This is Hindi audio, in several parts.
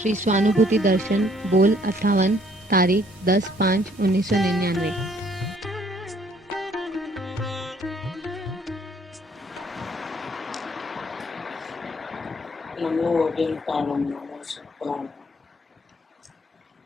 श्री स्वानुभूति दर्शन बोल 58 तारीख 10/5/1999। नमो अजंताणं नमो सत्ताणं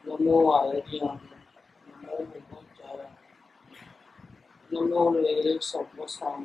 नमो आयर्याणं नमो विभूताय नमो वैरे सर्वसाम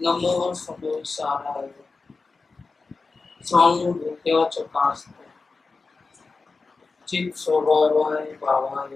नमो सर्वसाराय स्वानुभूत्या चकास्ते चित् स्वभावाय भावाय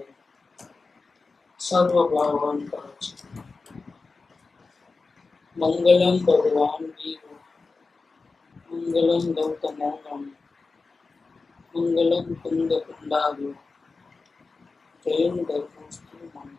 सर्वभावान् परच मंगलम भगवान वीर मंगलम गौतमोऽहं मंगलम कुंद कुंडालु जयं धर्मस्तु मंगलम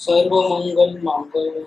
सर्वमंगल मांगल्य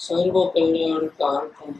सर्व कल्याण कारकम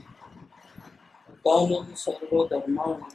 दानं सर्वधर्माणां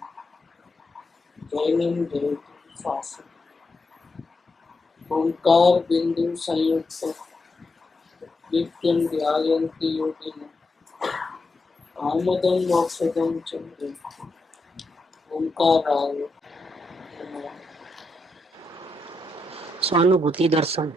जैनं जयतु शासनं ओंकार बिंदु संयुक्त नित्यं ध्यायन्ति योगिनः आमदं मोक्षदं च ओंकाराय नमः। स्वानुभूति दर्शन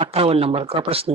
58 नंबर का प्रश्न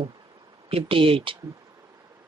58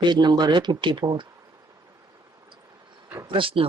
पेज नंबर है 54। प्रश्न,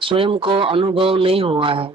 स्वयं को अनुभव नहीं हुआ है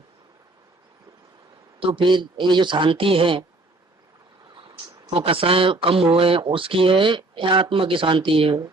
तो फिर ये जो शांति है वो कसाय कम हुए उसकी है या आत्मा की शांति है,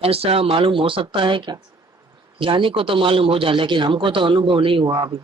ऐसा मालूम हो सकता है क्या? ज्ञानी को तो मालूम हो जाए लेकिन हमको तो अनुभव नहीं हुआ अभी।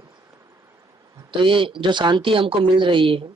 तो ये जो शांति हमको मिल रही है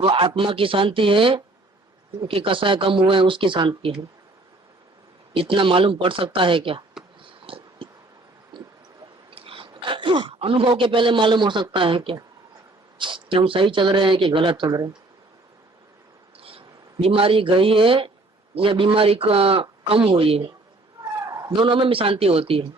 वो आत्मा की शांति है कि कसाय कम हुए उसकी शांति है, इतना मालूम पड़ सकता है क्या? अनुभव के पहले मालूम हो सकता है क्या कि हम सही चल रहे हैं कि गलत चल रहे हैं? बीमारी गई है या बीमारी का कम हुई है, दोनों में भी शांति होती है।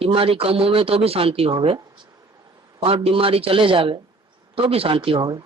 बीमारी कम होवे तो भी शांति होवे और बीमारी चले जावे तो भी शांति होवे।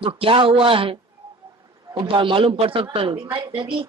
तो क्या हुआ है वो मालूम पड़ सकता है। बीमारी दबी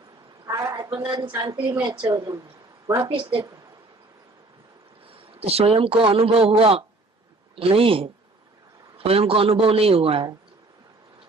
15 दिन शांति में अच्छे हो जाऊंगा, वापिस देखो। तो स्वयं को अनुभव हुआ नहीं है, स्वयं को अनुभव नहीं हुआ है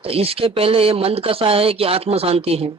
तो इसके पहले ये मंद कसा है कि आत्म शांति है,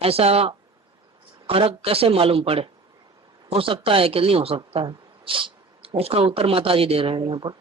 ऐसा फर्क कैसे मालूम पड़े? हो सकता है कि नहीं हो सकता है, उसका उत्तर माता जी दे रहे हैं यहाँ पर।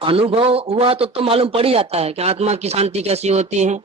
अनुभव हुआ तो मालूम पड़ ही जाता है कि आत्मा की शांति कैसी होती है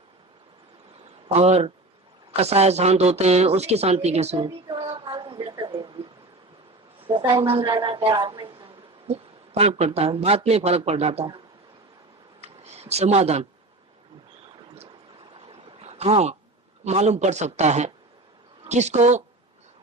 और कसाय शांत होते हैं उसकी शांति कैसी होती है। फर्क पड़ता है, बात में फर्क पड़ जाता है। समाधान, हाँ मालूम पड़ सकता है किसको?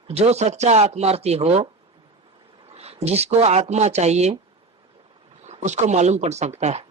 जो सच्चा आत्मार्थी हो, जिसको आत्मा चाहिए उसको मालूम पड़ सकता है।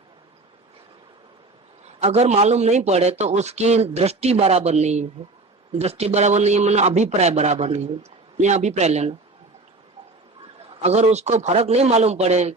अगर मालूम नहीं पड़े तो उसकी दृष्टि बराबर नहीं है। दृष्टि बराबर नहीं है मतलब अभिप्राय बराबर नहीं है, यह अभिप्राय लेना। अगर उसको फर्क नहीं मालूम पड़े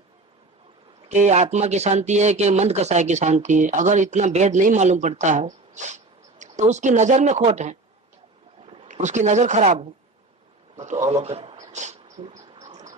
कि आत्मा की शांति है कि मंद कसाय की शांति है, अगर इतना भेद नहीं मालूम पड़ता है तो उसकी नजर में खोट है, उसकी नजर खराब है। तो अवलोकन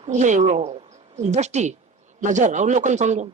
नहीं, वो दृष्टि नजर अवलोकन समझो।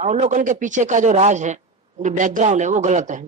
अवलोकन के पीछे का जो राज है, जो बैकग्राउंड है वो गलत है।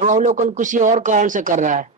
अब अवलोकन किसी और कारण से कर रहा है,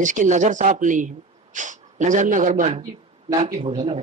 इसकी नजर साफ नहीं है, नजर में गड़बड़ है। ज्ञान की भूल है ना,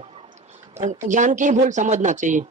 ज्ञान की भूल समझना चाहिए,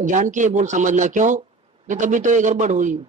ज्ञान की भूल समझना क्यों कि तभी तो ये गड़बड़ हुई।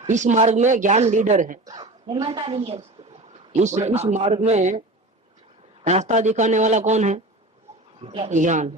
इस मार्ग में ज्ञान लीडर है, इस मार्ग में रास्ता दिखाने वाला कौन है? ज्ञान।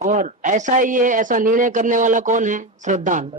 और ऐसा ही है, ऐसा निर्णय करने वाला कौन है? श्रद्धान।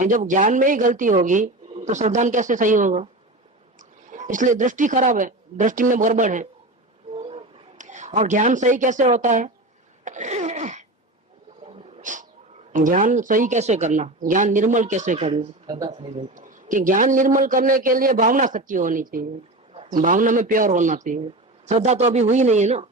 जब ज्ञान में ही गलती होगी तो श्रद्धान कैसे सही होगा? इसलिए दृष्टि खराब है, दृष्टि में गड़बड़ है। और ज्ञान सही कैसे होता है? ज्ञान सही कैसे करना, ज्ञान निर्मल कैसे करना? कि ज्ञान निर्मल करने के लिए भावना सच्ची होनी चाहिए, भावना में प्योर होना चाहिए। श्रद्धा तो अभी हुई नहीं है ना,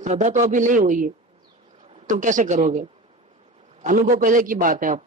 श्रद्धा तो अभी नहीं हुई है, तो कैसे करोगे? अनुभव पहले की बात है। अब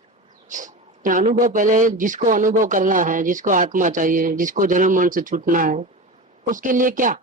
क्या अनुभव पहले, जिसको अनुभव करना है, जिसको आत्मा चाहिए, जिसको जन्म मरण से छूटना है, उसके लिए क्या?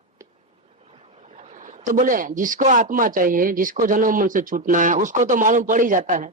तो बोले जिसको आत्मा चाहिए, जिसको जन्म मरण से छूटना है, उसको तो मालूम पड़ ही जाता है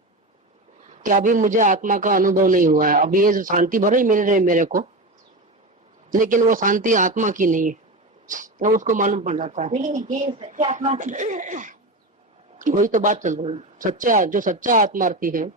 कि अभी मुझे आत्मा का अनुभव नहीं हुआ है, अभी ये जो शांति भर ही मिल रही है मेरे को, लेकिन वो शांति आत्मा की नहीं है, तो उसको मालूम पड़ जाता है। लेकिन ये सच्ची आत्मा की वही तो बात चल रही है। सच्चा, जो सच्चा आत्मार्थी है,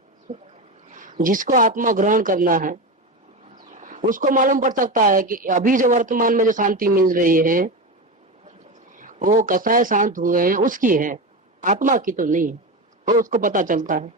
जिसको आत्मा ग्रहण करना है, उसको मालूम पड़ सकता है कि अभी जो वर्तमान में जो शांति मिल रही है, वो कसाय शांत हुए हैं उसकी है, आत्मा की तो नहीं है। वो उसको पता चलता है।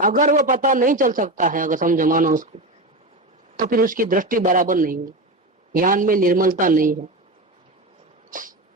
अगर वो पता नहीं चल सकता है, अगर समझो मानो उसको, तो फिर उसकी दृष्टि बराबर नहीं है, ज्ञान में निर्मलता नहीं है।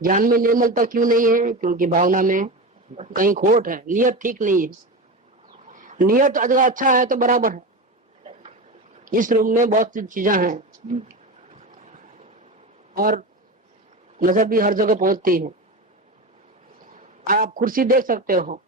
ज्ञान में निर्मलता क्यों नहीं है? क्योंकि भावना में कहीं खोट है, नियत ठीक नहीं है। नियत अगर अच्छा है तो बराबर है। इस रूम में बहुत सी चीजें हैं और नजर भी हर जगह पहुंचती है। आप कुर्सी देख सकते हो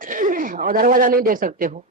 और दरवाजा नहीं देख सकते हो,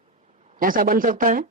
ऐसा बन सकता है?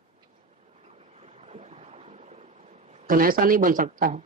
तो ऐसा नहीं बन सकता है।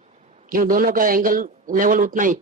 क्यों? दोनों का एंगल लेवल उतना ही।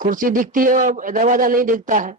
कुर्सी दिखती है और दरवाजा नहीं दिखता है।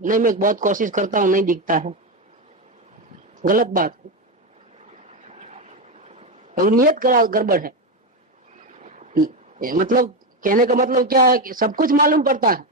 नहीं, मैं बहुत कोशिश करता हूँ, नहीं दिखता है, गलत बात है। तो नियत गड़बड़ है। मतलब कहने का मतलब क्या है कि सब कुछ मालूम पड़ता है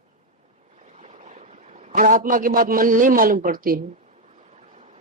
और आत्मा की बात मन नहीं मालूम पड़ती है,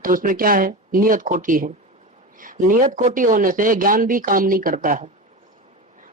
तो उसमें क्या है? नियत खोटी है। नियत खोटी होने से ज्ञान भी काम नहीं करता है,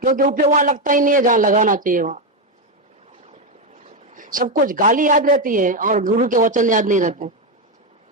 क्योंकि उपयोग वहां लगता ही नहीं है जहां लगाना चाहिए। वहां सब कुछ गाली याद रहती है और गुरु के वचन याद नहीं रहते।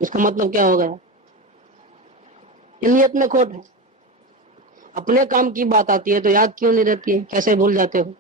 इसका मतलब क्या हो गया? नियत में खोट है। अपने काम की बात आती है तो याद क्यों नहीं रहती है? कैसे भूल जाते हो?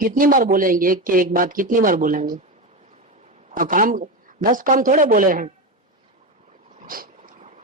कितनी बार बोलेंगे एक के एक बात, कितनी बार बोलेंगे? और काम 10 काम थोड़े बोले हैं,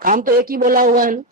काम तो एक ही बोला हुआ है ना।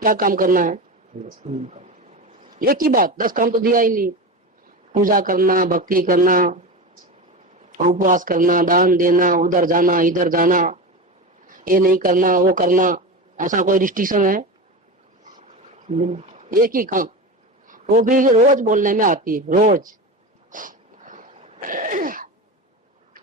क्या काम करना है? एक ही बात, 10 काम तो दिया ही नहीं। पूजा करना, भक्ति करना, उपवास करना, दान देना, उधर जाना, इधर जाना, ये नहीं करना, वो करना, ऐसा कोई रिस्ट्रिक्शन है? एक ही काम, वो भी रोज बोलने में आती है, रोज।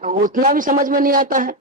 उतना भी समझ में नहीं आता है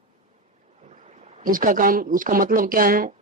इसका काम। उसका मतलब क्या है?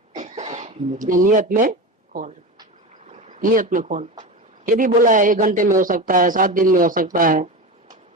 नियत में खोल, नियत में खोल। ये भी बोला है 1 घंटे में हो सकता है, 7 दिन में हो सकता है,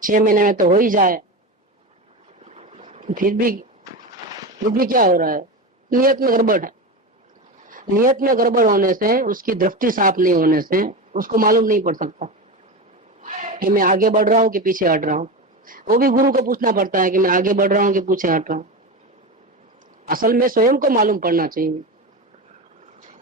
6 महीने में तो हो ही जाए। फिर भी क्या हो रहा है? नियत में गड़बड़ है। नियत में गड़बड़ होने से, उसकी दृष्टि साफ नहीं होने से उसको मालूम नहीं पड़ सकता कि मैं आगे बढ़ रहा हूँ कि पीछे हट रहा हूँ। वो भी गुरु को पूछना पड़ता है कि मैं आगे बढ़ रहा हूँ कि पीछे हट रहा हूँ। असल में स्वयं को मालूम पड़ना चाहिए,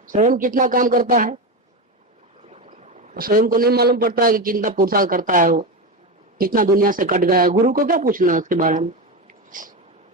स्वयं कितना काम करता है। स्वयं को नहीं मालूम पड़ता है कि कितना पुरुषार्थ करता है, वो कितना दुनिया से कट गया है। गुरु को क्या पूछना उसके बारे में?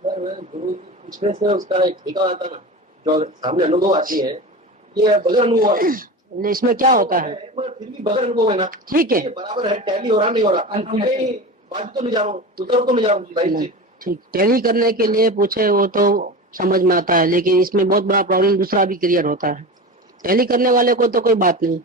गुरु पूछने से उसका एक ठेका आता ना, जो सामने अनुभव आती है, ये बगैर अनुभव। इसमें क्या होता है? फिर भी बगैर अनुभव है ना, ठीक है, बराबर है, टैली हो रहा नहीं हो रहा, बाजू तो नहीं जा रहा हूँ, उधर तो नहीं जा रहा हूँ। ठीक, टैली करने के लिए पूछे वो तो समझ में आता है, लेकिन इसमें बहुत बड़ा प्रॉब्लम दूसरा भी क्लियर होता है। टैली करने वाले को तो कोई बात नहीं,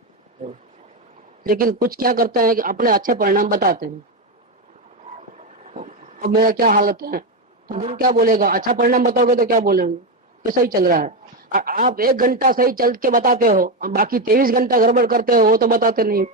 लेकिन कुछ क्या करते हैं कि अपने अच्छे परिणाम बताते हैं। अब मेरा क्या हालत है, तो गुरु क्या बोलेगा? अच्छा परिणाम बताओगे तो क्या बोलेंगे कि सही चल रहा है। आप 1 घंटा सही चल के बताते हो और बाकी 23 घंटा गड़बड़ करते हो, वो तो बताते नहीं।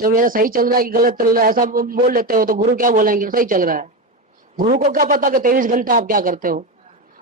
तो मेरा सही चल रहा है कि गलत चल रहा है ऐसा बोल लेते हो, तो गुरु क्या बोलेंगे? सही चल रहा है। गुरु को क्या पता कि 23 घंटा आप क्या करते हो?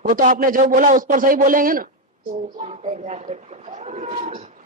वो तो आपने जो बोला उस पर सही बोलेंगे ना।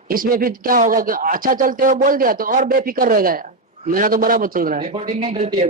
इसमें फिर क्या होगा कि अच्छा चलते हो बोल दिया तो और बेफिक्र रहेगा, यार मेरा तो बराबर चल रहा है। रिकॉर्डिंग में गलती है,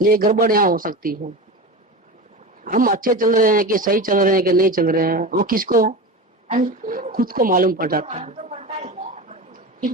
ये गड़बड़ यहाँ हो सकती है। हम अच्छे चल रहे हैं कि सही चल रहे हैं कि नहीं चल रहे हैं, वो किसको? खुद को मालूम पड़ जाता है।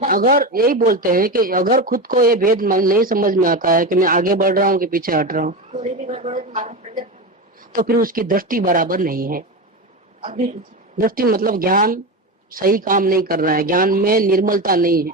अगर यही बोलते हैं कि अगर खुद को ये भेद नहीं समझ में आता है कि मैं आगे बढ़ रहा हूँ कि पीछे हट रहा हूँ, तो फिर उसकी दृष्टि बराबर नहीं है। दृष्टि मतलब ज्ञान सही काम नहीं कर रहा है, ज्ञान में निर्मलता नहीं है।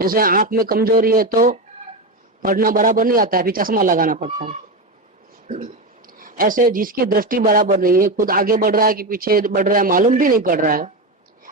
जैसे आंख में कमजोरी है तो पढ़ना बराबर नहीं आता है, फिर चश्मा लगाना पड़ता है। ऐसे जिसकी दृष्टि बराबर नहीं है, खुद आगे बढ़ रहा है कि पीछे बढ़ रहा है मालूम भी नहीं पड़ रहा है,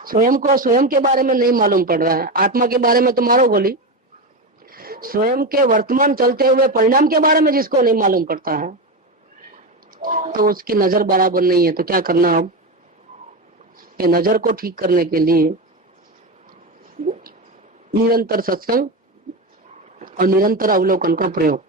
स्वयं को स्वयं के बारे में नहीं मालूम पड़ रहा है, आत्मा के बारे में तो मारो गोली, स्वयं के वर्तमान चलते हुए परिणाम के बारे में जिसको नहीं मालूम पड़ता है, तो उसकी नजर बराबर नहीं है। तो क्या करना अब? ये नजर को ठीक करने के लिए निरंतर सत्संग और निरंतर अवलोकन का प्रयोग,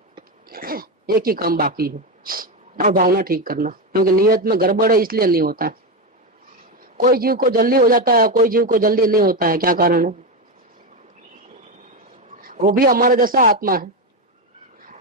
एक ही काम बाकी है, और भावना ठीक करना। क्योंकि नियत में गड़बड़ है इसलिए नहीं होता है। कोई जीव को जल्दी हो जाता है, कोई जीव को जल्दी नहीं होता है, क्या कारण है? वो भी हमारे जैसा आत्मा है,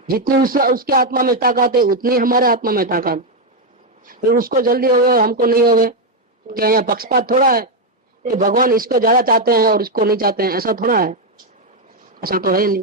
जितनी उसके आत्मा में ताकत है उतनी हमारे आत्मा में ताकत। फिर उसको जल्दी हो गए हमको नहीं हो गए, क्या यहाँ पक्षपात थोड़ा है? ये भगवान इसको ज्यादा चाहते हैं और इसको नहीं चाहते हैं, ऐसा थोड़ा है? ऐसा तो है नहीं।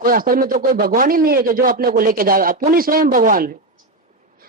कोई असल में तो कोई भगवान ही नहीं है कि जो अपने को लेके जाए, अपन ही स्वयं भगवान है।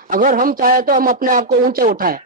अगर हम चाहे तो हम अपने आप को ऊंचे उठाए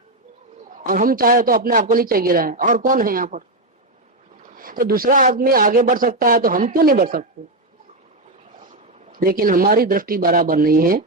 और हम चाहे तो अपने आप को नीचे गिराए, और कौन है यहाँ पर? तो दूसरा आदमी आगे बढ़ सकता है तो हम क्यों नहीं बढ़ सकते? लेकिन हमारी दृष्टि बराबर नहीं है,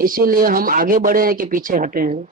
इसीलिए हम आगे बढ़े हैं कि पीछे हटे हैं,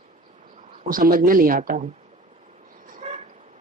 वो समझ में नहीं आता है।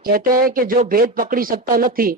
कहते हैं कि जो भेद पकड़ी सकता નથી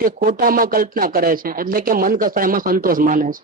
તે ખોટામાં કલ્પના કરે છે, એટલે કે મન કસાયમાં સંતોષ माने છે।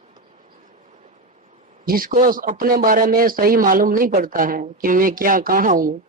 जिसको अपने बारे में सही मालूम नहीं पड़ता है कि मैं क्या कहाँ हूँ,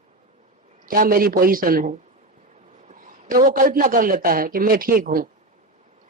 क्या मेरी पोजीशन है, तो वो कल्पना कर लेता है कि मैं ठीक हूँ,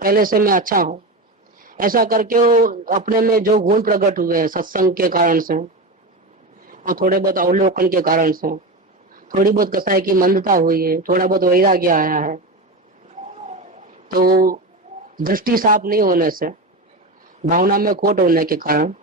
पहले से मैं अच्छा हूँ। ऐसा करके वो अपने में जो गुण प्रकट हुए हैं सत्संग के कारण से और थोड़े बहुत अवलोकन के कारण से, थोड़ी बहुत कसाई की मंदता हुई है, थोड़ा बहुत वैराग्य आया है, तो दृष्टि साफ नहीं होने से, भावना में खोट होने के कारण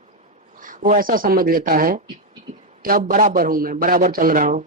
वो ऐसा समझ लेता है कि अब बराबर हूं, मैं बराबर चल रहा हूँ,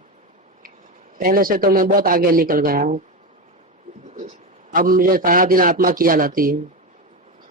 पहले से तो मैं बहुत आगे निकल गया हूँ, अब मुझे सारा दिन आत्मा किया जाती है,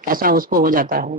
ऐसा उसको हो जाता है।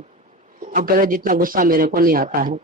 अब पहले जितना गुस्सा मेरे को नहीं आता है,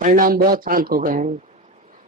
परिणाम बहुत शांत हो गए हैं,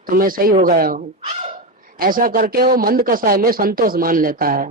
तो मैं सही हो गया हूँ। ऐसा करके वो मंद कसाय में संतोष मान लेता है,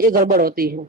ये गड़बड़ होती है।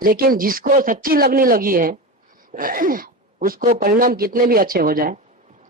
लेकिन जिसको सच्ची लगने लगी है उसको परिणाम कितने भी अच्छे हो जाए,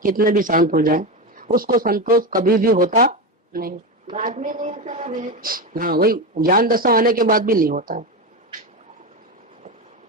कितने भी शांत हो जाए, उसको संतोष कभी भी होता नहीं। बाद में नहीं होता है। हाँ, वही ज्ञान दशा आने के बाद भी नहीं होता है।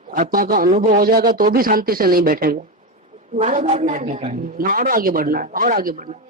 आत्मा का अनुभव हो जाएगा तो भी शांति से नहीं बैठेगा, हमारा बढ़ना है ना और आगे बढ़ना है, और आगे बढ़ना है।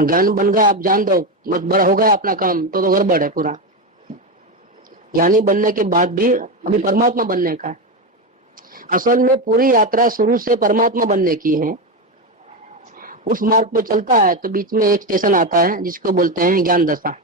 ज्ञान बन गया, आप जान दो मत बड़ा हो गया अपना काम, तो गड़बड़ है पूरा। ज्ञानी बनने के बाद भी अभी परमात्मा बनने का है। असल में पूरी यात्रा शुरू से परमात्मा बनने की है। उस मार्ग पे चलता है तो बीच में एक स्टेशन आता है जिसको बोलते हैं ज्ञान दशा,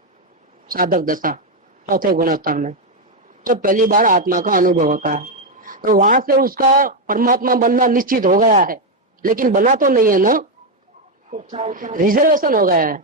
साधक दशा, चौथे गुणस्तर में, तो पहली बार आत्मा का अनुभव होता है। तो वहां से उसका परमात्मा बनना निश्चित हो गया है, लेकिन बना तो नहीं है ना, रिजर्वेशन हो गया है।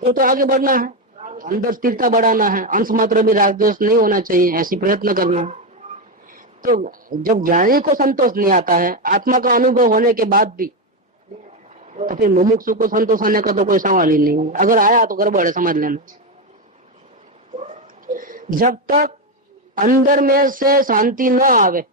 वो तो आगे बढ़ना है, अंदर स्थिरता बढ़ाना है, अंश मात्र भी राग द्वेष नहीं होना चाहिए, ऐसी प्रयत्न करना है। तो जब ज्ञानी को संतोष नहीं आता है आत्मा का अनुभव होने के बाद भी, तो फिर मुमुक्षु को संतोष आने का तो कोई सवाल ही नहीं है। अगर आया तो गड़बड़ है, समझ लेना। जब तक अंदर में से शांति न आवे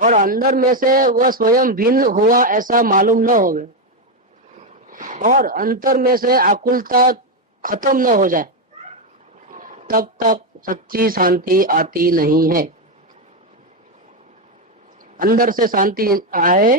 और अंदर में से वह स्वयं भिन्न हुआ ऐसा मालूम न होवे और अंतर में से आकुलता खत्म न हो जाए, तब तक सच्ची शांति आती नहीं है। अंदर से शांति आए,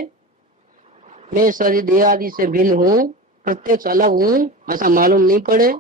मैं शरीर देह आदि से भिन्न हूँ, प्रत्यक्ष अलग हूँ, ऐसा मालूम नहीं पड़े,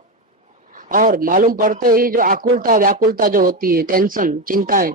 और मालूम पड़ते ही जो आकुलता व्याकुलता जो होती है, टेंशन चिंताएं,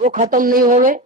वो खत्म नहीं होवे,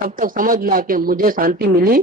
तब तक समझना कि मुझे शांति मिली।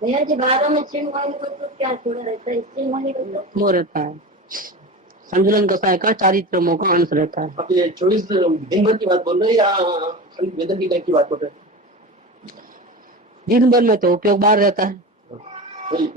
भैया जी 12 में चिन्मय को तो क्या छोड़ा रहता है, चिन्मय को तो वो रहता है संतुलन कसाय का चारित्र्यों का अंश रहता है। आप ये 24 दिन भर की बात बोल रहे हैं या खाली वेदन की टाइप की बात बोल रहे हैं? दिन भर में तो उपयोग बाहर रहता है। वही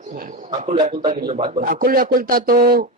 आकुल व्याकुलता की जो बात बोल रहे आकुल व्याकुलता तो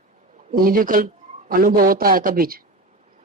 निजिकल अनुभव होता है तभी हैं,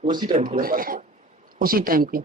उसी टाइम की बात है। उसी टाइम की।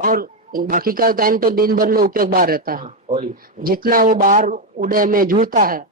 और बाकी का टाइम तो दिन भर में उपयोग बाहर रहता है। हाँ, वही जितना वो बाहर उड़े में जुड़ता है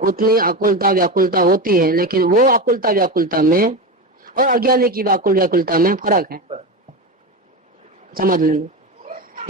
उतनी आकुलता व्याकुलता होती है, लेकिन वो आकुलता व्याकुलता में और अज्ञानी की आकुल व्याकुलता में फर्क है, समझ लेना।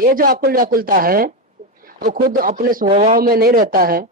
ये जो आकुल व्याकुलता है वो खुद अपने स्वभाव में नहीं रहता है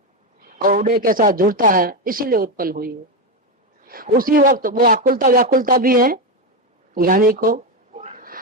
और उड़े के साथ जुड़ता है, इसीलिए उत्पन्न हुई है। उसी वक्त वो आकुलता व्याकुलता भी है ज्ञानी को,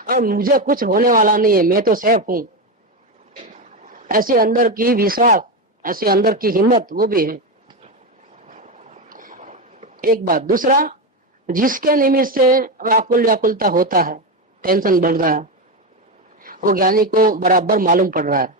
और मुझे कुछ होने वाला नहीं है, मैं तो सेफ हूं, ऐसे अंदर की विश्वास, ऐसे अंदर की हिम्मत वो भी है। एक बात। दूसरा, जिसके निमित्त से आकुल व्याकुलता होता है, टेंशन बढ़ रहा है, वो ज्ञानी को बराबर मालूम पड़ रहा है,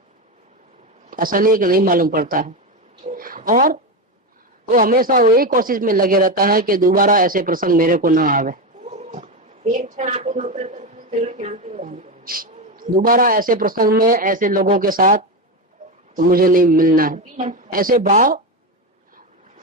ऐसा नहीं है कि नहीं मालूम पड़ता है। और वो हमेशा वही कोशिश में लगे रहता है कि दोबारा ऐसे प्रसंग मेरे को ना आवे, एक क्षण आके होकर तो चलो शांति हो जाएगी। दोबारा ऐसे प्रसंग में ऐसे लोगों के साथ मुझे नहीं मिलना है। ऐसे भाव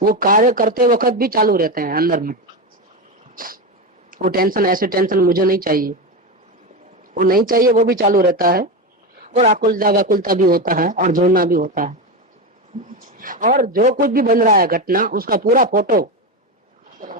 वो कार्य करते वक्त भी चालू रहते हैं अंदर में। वो टेंशन, ऐसे टेंशन मुझे नहीं चाहिए, वो नहीं चाहिए, वो भी चालू रहता है। और आकुलता व्याकुलता भी होता है और जोड़ना भी होता है। और जो कुछ भी बन रहा है घटना, उसका पूरा फोटो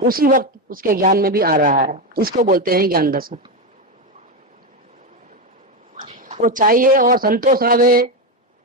उसी वक्त उसके ज्ञान में भी आ रहा है। इसको बोलते हैं ज्ञान दशा। वो चाहिए और संतोष आवे,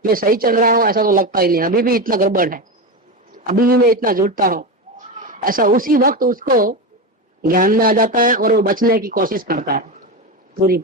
मैं सही चल रहा हूँ ऐसा तो लगता ही नहीं, अभी भी इतना गड़बड़ है, अभी भी मैं इतना जुड़ता हूँ, ऐसा उसी वक्त उसको ज्ञान में आ जाता है और वो बचने की कोशिश करता है पूरी,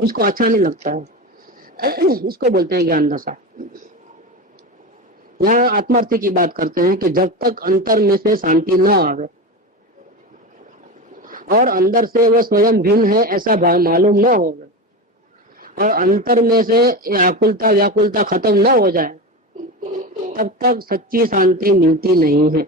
उसको अच्छा नहीं लगता है। इसको बोलते हैं ज्ञान दशा। यहाँ आत्मार्थी की बात करते हैं कि जब तक अंतर में से शांति न आवे और अंदर से वह स्वयं भिन्न है ऐसा भाव मालूम न हो, और अंतर में से आकुलता व्याकुलता खत्म न हो जाए, तब तक सच्ची शांति मिलती नहीं है।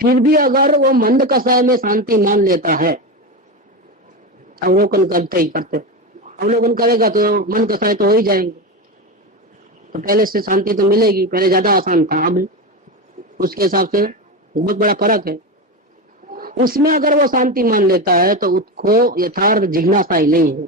फिर भी अगर वो मंद कसाय में शांति मान लेता है, अवलोकन करते ही करते, अवलोकन करेगा तो मन कसाय तो हो ही जाएंगे, तो पहले से शांति तो मिलेगी। पहले ज्यादा आसान था, अब उसके हिसाब से बहुत बड़ा फर्क है। उसमें अगर वो शांति मान लेता है तो उसको यथार्थ जिज्ञासा ही नहीं है,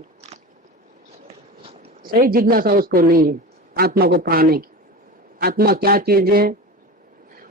सही जिज्ञासा उसको नहीं है आत्मा को पाने की। आत्मा क्या चीज है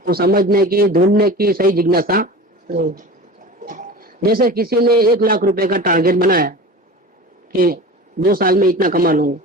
वो समझने की, ढूंढने की सही जिज्ञासा नहीं। जैसे किसी ने 1 लाख रुपए का टारगेट बनाया कि 2 साल में इतना कमा लूंगा,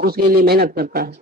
उसके लिए मेहनत करता है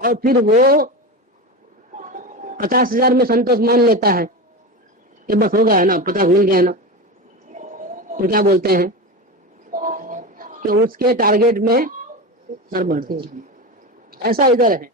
और फिर वो 50,000 में संतोष मान लेता है कि बस हो गया है ना, 50 मिल गया है ना, तो क्या बोलते हैं कि उसके टारगेट में सर बढ़ती है। ऐसा इधर है,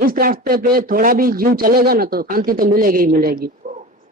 इस रास्ते पे थोड़ा भी जीव चलेगा ना तो शांति तो मिलेगी ही मिलेगी,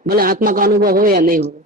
भले आत्मा का अनुभव हो या नहीं हो।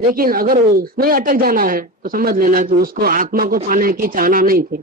लेकिन अगर उसमें अटक जाना है तो समझ लेना कि उसको आत्मा को पाने की चाहना नहीं थी,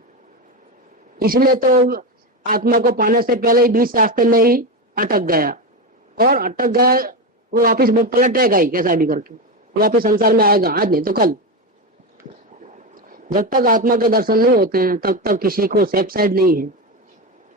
इसलिए तो आत्मा को पाने से पहले ही बीच रास्ते में ही अटक गया, और अटक गया वो वापिस पलटेगा ही कैसा भी करके, वापिस संसार में आएगा, आज नहीं तो कल। जब तक आत्मा के दर्शन नहीं होते हैं तब तक किसी को सेफ साइड नहीं है,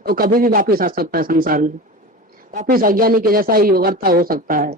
वो कभी भी वापिस आ सकता है संसार में, वापिस अज्ञानी के जैसा ही वर्ता हो सकता है।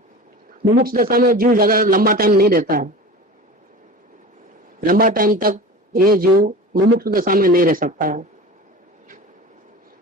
मुमुक्ष दशा में जीव ज्यादा लंबा टाइम नहीं रहता है, लंबा टाइम तक ये जीव मुमुक्ष दशा में नहीं रह सकता है।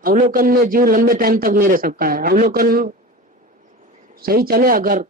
अवलोकन में जीव लंबे टाइम तक नहीं रह सकता है। अवलोकन सही चले अगर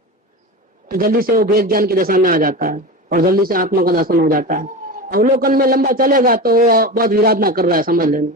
तो जल्दी से वो भेद ज्ञान की दशा में आ जाता है और जल्दी से आत्मा का दर्शन हो जाता है। अवलोकन में लंबा चलेगा तो बहुत विराधना कर रहा है, समझ लेना,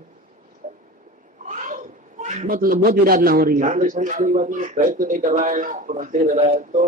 बहुत विराधना हो रही है। ज्ञान दर्शन की बात में प्रयत्न नहीं कर रहा है, बनते रह रहा है, तो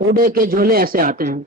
उड़े के झोले ऐसे आते हैं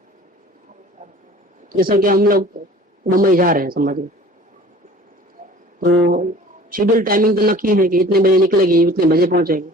जैसा कि हम लोग मुंबई जा रहे हैं, समझ लो, तो शेड्यूल टाइमिंग तो नक्की है कि इतने बजे निकलेगी, इतने बजे पहुंचेगी।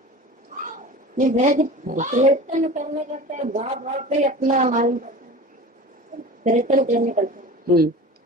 ये प्रयत्न करने का है, भाव पे अपना मालूम करता है, प्रयत्न करने करता है,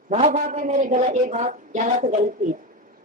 भाव पे मेरे गलत, ये बात ज्यादा तो गलती है,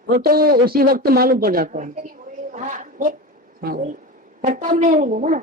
वो तो उसी वक्त मालूम पड़ जाता है। खट्टा में है ना,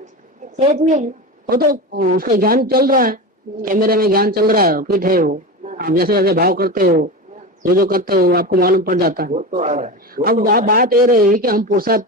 सेज में है, वो तो उसका ज्ञान चल रहा है, कैमरे में ज्ञान चल रहा है, फिट है वो। आप जैसे जैसे भाव करते हो, जो जो करते हो आपको मालूम पड़ जाता है। वो तो आ रहा है। अब बात ये रही कि हम पुरुषार्थ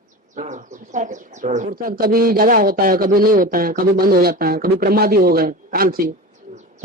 फुर्सत कभी ज्यादा होता है, कभी नहीं होता है, कभी बंद हो जाता है, कभी प्रमादी हो गए काम से,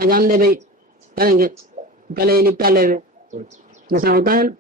जान दे भाई करेंगे, पहले ये निपटा ले, ऐसा होता है ना।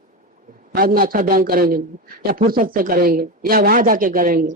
बाद में अच्छा ध्यान करेंगे या फुर्सत से करेंगे या वहां जाके करेंगे।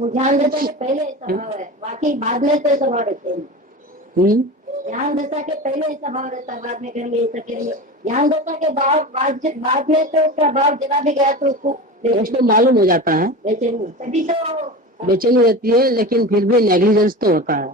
वो ध्यान देता के पहले ऐसा भाव है, बाकी बाद में तो ऐसा भाव रहते हैं। ध्यान देता के पहले ऐसा भाव रहता, बाद में करेंगे ऐसा करेंगे। ध्यान देता के बाद में तो उसका भाव जला भी गया तो उसको मालूम हो जाता है, बेचैनी तभी तो बेचैनी रहती है, लेकिन फिर भी नेग्लिजेंस तो होता है।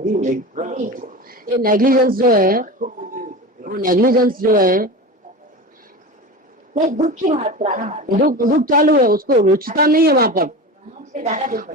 ये नेग्लिजेंस जो है, वो नेग्लिजेंस जो है, दुख की मात्रा, दुख चालू है, उसको रुचता नहीं है वहां पर,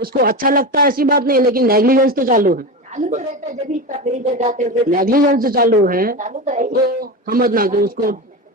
उसको अच्छा लगता है ऐसी बात नहीं, लेकिन नेग्लिजेंस तो चालू है, चालू तो रहता है। जब भी इधर जाते हो नेग्लिजेंस तो चालू है, चालू तो है ही। तो समझना कि उसको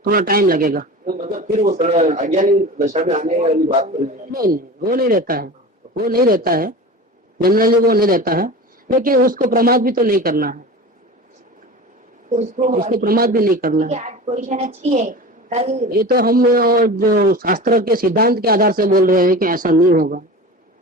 थोड़ा टाइम लगेगा। तो मतलब फिर वो अज्ञानी दशा में आने वाली बात नहीं, वो नहीं रहता है, वो नहीं रहता है, जनरली वो नहीं रहता है, लेकिन उसको प्रमाद भी तो नहीं करना है, तो उसको प्रमाद भी नहीं करना है। आज पोजीशन अच्छी है, कल ये तो हम जो शास्त्र के सिद्धांत के आधार से बोल रहे हैं कि ऐसा नहीं होगा।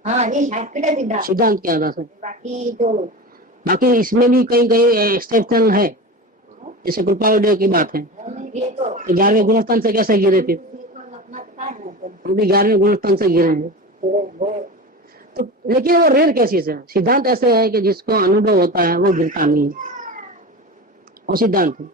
हाँ, ये शास्त्र सिद्धांत के आधार से, बाकी तो बाकी इसमें भी कहीं कहीं एक्सेप्शन है, जैसे कृपालुदेव की बात है, ये तो 11वें गुणस्थान से कैसे गिरे थे, वो भी 11वें गुणस्थान से गिरे हैं। तो लेकिन वो रेयर केसेस है, सिद्धांत ऐसे है कि जिसको अनुभव होता है वो गिरता नहीं है, वो सिद्धांत है।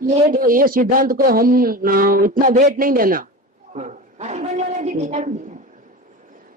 ये सिद्धांत को हम इतना वेट नहीं देना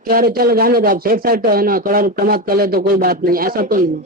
कि अरे चलो जाने दो, आप सेफ साइड तो है ना, थोड़ा प्रमाद कर ले तो कोई बात नहीं, ऐसा तो नहीं,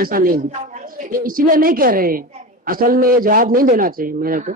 ऐसा नहीं है। ये इसलिए नहीं कह रहे हैं, असल में ये जवाब नहीं देना चाहिए मेरे को,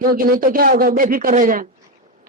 क्योंकि नहीं तो क्या होगा, बेफिक्र रह जाए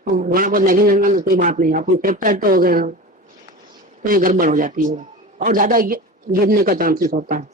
वहां पर, नेग्लिजेंस कोई बात नहीं, अपन सेफ साइड तो हो गए, तो ये गड़बड़ हो जाती है और ज्यादा गिरने का चांसेस होता है।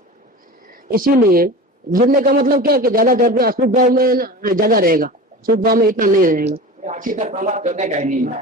इसीलिए गिरने का मतलब क्या है कि ज्यादा दर्द अशुद्ध भाव में ज्यादा रहेगा, शुद्ध भाव में इतना नहीं रहेगा। अच्छी तरह प्रमाद करने का ही नहीं है,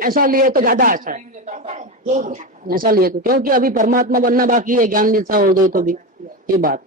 ऐसा लिए तो ज्यादा अच्छा है, ऐसा लिए तो, क्योंकि अभी परमात्मा बनना बाकी है, ज्ञान दिशा हो गई तो भी ये बात।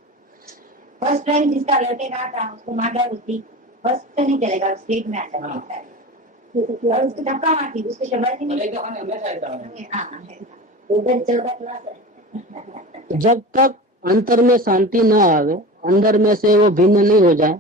फर्स्ट टाइम जिसका लौटेगा था उसको मार डाल, उसकी फर्स्ट तो नहीं चलेगा, स्टेट में आ जाता है और उसको धक्का मारती, उसको शब्द नहीं उधर 14 क्लास है। जब तक अंतर में शांति न आवे, अंदर में से वो भिन्न नहीं हो जाए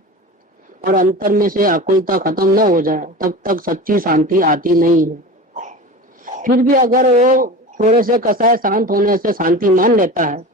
और अंतर में से आकुलता खत्म न हो जाए, तब तक सच्ची शांति आती नहीं है। फिर भी अगर वो थोड़े से कसाय शांत होने से शांति मान लेता है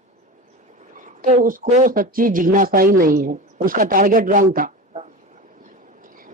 तो उसको सच्ची जिज्ञासा ही नहीं है, उसका टारगेट रॉन्ग था,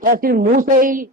या फिर मुंह से ही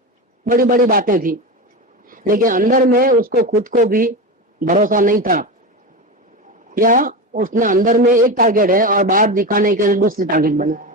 बड़ी बड़ी बातें थी, लेकिन अंदर में उसको खुद को भी भरोसा नहीं था, या उसने अंदर में एक टारगेट है और बाहर दिखाने के लिए दूसरी टारगेट बनाया।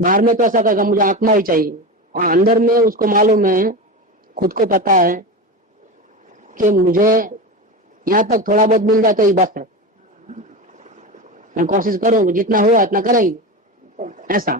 बाहर में तो ऐसा कहेगा मुझे आत्मा ही चाहिए, और अंदर में उसको मालूम है, खुद को पता है कि मुझे यहाँ तक थोड़ा बहुत मिल जाए तो ये बस है, मैं कोशिश करूंगी जितना हुआ इतना करेंगे। ऐसा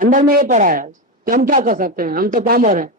अंदर में ये पड़ा है कि हम क्या कर सकते हैं, हम तो पामर हैं,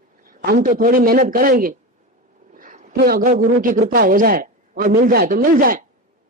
हम तो थोड़ी मेहनत करेंगे, तो अगर गुरु की कृपा हो जाए और मिल जाए तो मिल जाए,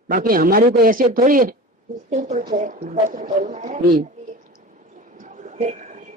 बाकी हमारी कोई हैसियत थोड़ी है।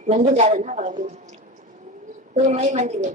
मंदिर जा रहे ना बाबू, तो मैं मंदिर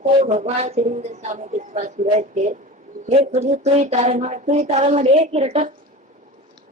तो भगवान श्रींद्र स्वामी के पास बैठ के एक बजे तू ही तारा में एक ही रटक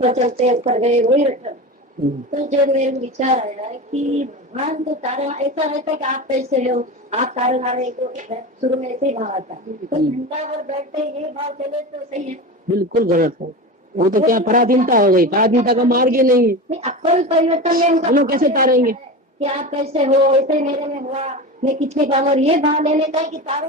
पर चलते ऊपर गए, वही रटक। तो जब मेरे विचार आया कि भगवान तो तारा ऐसा रहता है कि आप कैसे हो, आप तारा गा रहे हो, शुरू में ऐसे ही भाव आता है, तो घंटा भर बैठते ये भाव चले तो सही है। बिल्कुल गलत है, वो तो क्या पराधीनता हो गई, पराधीनता का मार्ग ही नहीं है। अक्ल परिवर्तन में हम लोग कैसे तारेंगे कि आप कैसे हो, ऐसे मेरे में हुआ, मैं कितने काम, और ये भाव लेने का है कि तारो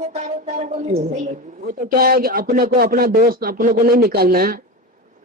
तारो तारो बोलने से सही है। वो तो क्या है कि अपने को अपना दोस्त अपने को नहीं निकालना है,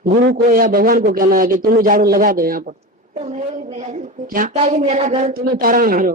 गुरु को या भगवान को कहना है कि तुम झाड़ू लगा दो यहाँ पर, तो मेरे क्या मेरा घर तुम्हें तारणहार हो,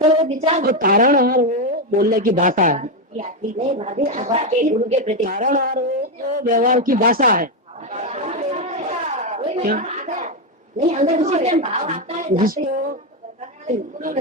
तो विचार तो तारणहार हो बोलने की भाषा है, नहीं भाभी गुरु के प्रति तारणहार हो तो व्यवहार की भाषा है। क्या नहीं अंदर भाव आता है,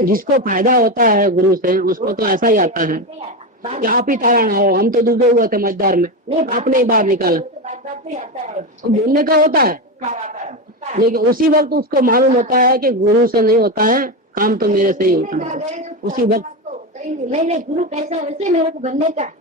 जिसको फायदा होता है गुरु से उसको तो ऐसा ही आता है कि आप ही तारण हो, हम तो डूबे हुए थे मझधार में, आपने ही बाहर निकाला, तो बोलने का होता है लेकिन उसी वक्त उसको मालूम होता है कि गुरु से नहीं होता है, काम तो मेरे से ही होता है उसी वक्त। नहीं, गुरु कैसा वैसे मेरे को बनने का।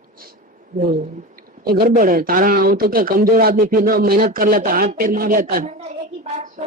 ये गड़बड़ है तारा। वो तो क्या कमजोर आदमी फिर मेहनत कर लेता है, हाथ पैर मार लेता है, एक ही बात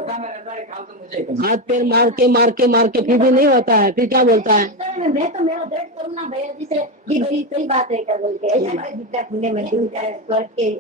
हाथ पैर मार के फिर भी नहीं होता है, फिर क्या बोलता है मैं तो मेरा दर्द करूँ ना भैया जी से कि भाई सही बात है कर बोल के ऐसा विद्या पुण्य में डूब जाए स्वर्ग के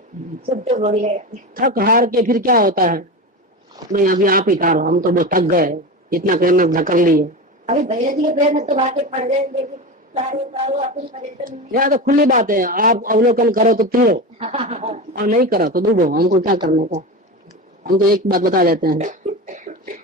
सब तो बोलिए। थक हार के फिर क्या होता है, नहीं अभी आप ही तारो, हम तो बहुत थक गए, इतना मेहनत कर ली है। अभी भैया जी के पैर में तो बातें पड़ जाएंगे, यहाँ तो खुली बात है, आप अवलोकन करो तो तीरो और नहीं करो तो डूबो, हमको क्या करने का। हम तो एक बात बता देते हैं,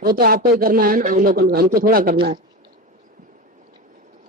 वो तो आपको ही करना है ना अवलोकन, हमको थोड़ा करना है,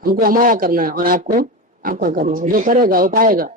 हमको हमारा करना है और आपको आपका करना है। जो करेगा वो पाएगा।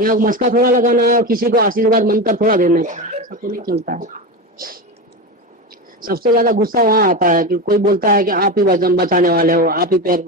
यहाँ मस्का थोड़ा लगाना है और किसी को आशीर्वाद मंत्र थोड़ा देना है, ऐसा तो नहीं चलता है। सबसे ज्यादा गुस्सा वहाँ आता है कि कोई बोलता है कि आप ही वजन बचाने वाले हो, आप ही पैर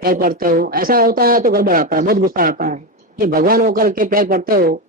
पैर पड़ते हो, ऐसा होता है तो गड़बड़ आता है, बहुत गुस्सा आता है कि भगवान होकर के पैर पड़ते हो,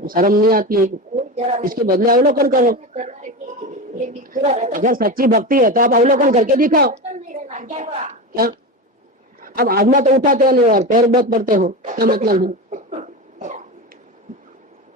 शर्म नहीं आती है। इसके बदले अवलोकन करो। अगर सच्ची भक्ति है तो आप अवलोकन करके दिखाओ। क्या अब आज्ञा तो उठाते नहीं और पैर बहुत पड़ते हो, क्या मतलब है?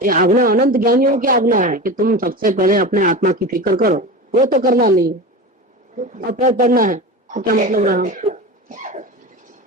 ये आज्ञा अनंत ज्ञानियों की आज्ञा है कि तुम सबसे पहले अपने आत्मा की फिक्र करो, वो तो करना नहीं है और पैर पड़ना है तो क्या मतलब रहा,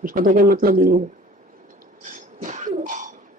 उसका तो कोई मतलब नहीं है।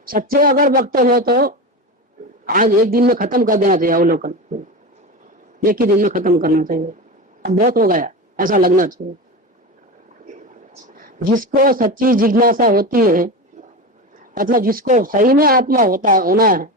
सच्चे अगर भक्त हो तो आज एक दिन में खत्म कर देना चाहिए अवलोकन, एक ही दिन में खत्म करना चाहिए। अब बहुत हो गया ऐसा लगना चाहिए। जिसको सच्ची जिज्ञासा होती है, मतलब जिसको सही में आत्मा होना है,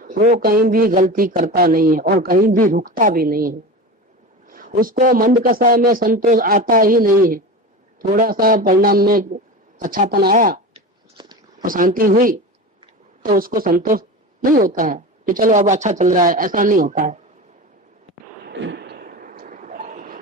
वो कहीं भी गलती करता नहीं है और कहीं भी रुकता भी नहीं है। उसको मंद कसा में संतोष आता ही नहीं है। थोड़ा सा परिणाम में अच्छापन आया और शांति हुई तो उसको संतोष नहीं होता है कि चलो अब अच्छा चल रहा है, ऐसा नहीं होता है।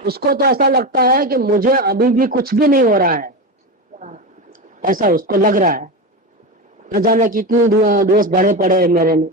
उसको तो ऐसा लगता है कि मुझे अभी भी कुछ भी नहीं हो रहा है, ऐसा उसको लग रहा है। न जाने कितनी दोष भरे पड़े हैं मेरे में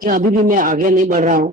कि अभी भी मैं आगे नहीं बढ़ रहा हूँ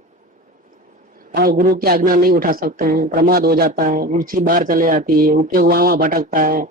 और गुरु की आज्ञा नहीं उठा सकते हैं, प्रमाद हो जाता है, रुचि बाहर चले जाती है, उपयोग वहां भटकता है।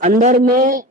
अंदर में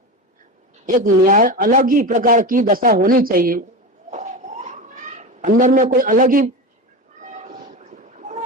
एक न्याय अलग ही प्रकार की दशा होनी चाहिए, अंदर में कोई अलग ही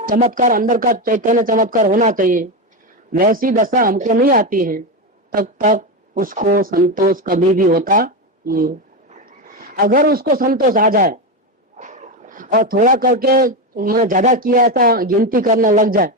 चमत्कार, अंदर का चैतन्य चमत्कार होना चाहिए। वैसी दशा हमको नहीं आती है, तब तक उसको संतोष कभी भी होता नहीं। अगर उसको संतोष आ जाए और थोड़ा करके ज्यादा किया ऐसा गिनती करने लग जाए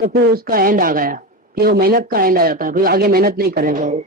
तो फिर उसका एंड आ गया, फिर वो मेहनत का एंड आ जाता है, फिर आगे मेहनत नहीं करेगा, वो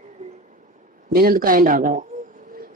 मेहनत का एंड आ गया।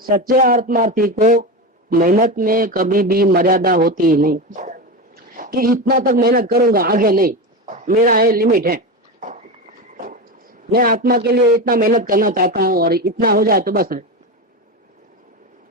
सच्चे आत्मार्थी को मेहनत में कभी भी मर्यादा होती ही नहीं कि इतना तक मेहनत करूंगा, आगे नहीं, मेरा है लिमिट है, मैं आत्मा के लिए इतना मेहनत करना चाहता हूँ और इतना हो जाए तो बस है।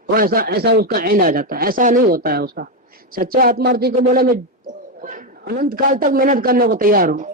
तो ऐसा उसका एंड आ जाता है, ऐसा नहीं होता है उसका। सच्चा आत्मार्थी को बोला मैं अनंत काल तक मेहनत करने को तैयार हूँ,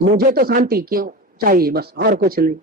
मुझे तो शांति क्यों चाहिए बस, और कुछ नहीं।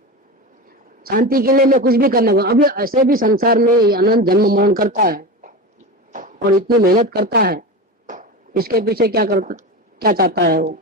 शांति के लिए मैं कुछ भी करने को, अभी ऐसे भी संसार में अनंत जन्म मरण करता है और इतनी मेहनत करता है, इसके पीछे क्या चाहता है वो?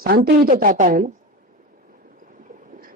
शांति ही तो चाहता है ना।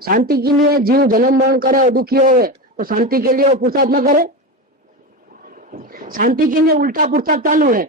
शांति के लिए जीव जन्म मरण करे और दुखी हो तो शांति के लिए वो पुरुषार्थ न करे। शांति के लिए उल्टा पुरुषार्थ चालू है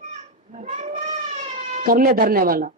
करने धरने वाला।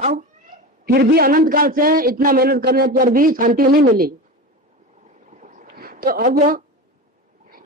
अब फिर भी अनंत काल से इतना मेहनत करने पर भी शांति नहीं मिली, तो अब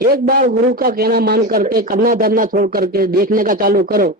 एक बार गुरु का कहना मान करके करना धरना छोड़ करके देखने का चालू करो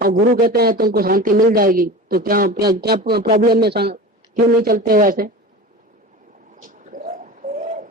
और गुरु कहते हैं तुमको शांति मिल जाएगी, तो क्या प्रॉब्लम में क्यों नहीं चलते हो ऐसे?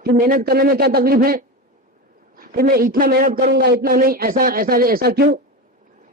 फिर मेहनत करने में क्या तकलीफ है? फिर मैं इतना मेहनत करूंगा, इतना नहीं, ऐसा क्यों?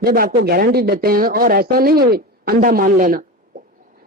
जब आपको गारंटी देते हैं, और ऐसा नहीं है अंधा मान लेना।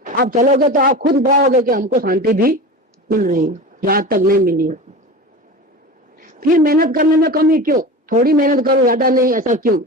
आप चलोगे तो आप खुद पाओगे कि हमको शांति भी मिल रही है, जो आज तक नहीं मिली है। फिर मेहनत करने में कमी क्यों? थोड़ी मेहनत करो, ज्यादा नहीं, ऐसा क्यों?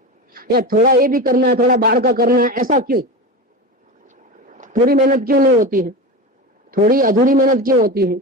या थोड़ा ये भी करना है, थोड़ा बाहर का करना है, ऐसा क्यों? पूरी मेहनत क्यों नहीं होती है? थोड़ी अधूरी मेहनत क्यों होती है?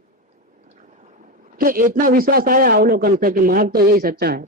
कि इतना विश्वास आया अवलोकन से कि मार्ग तो यही सच्चा है,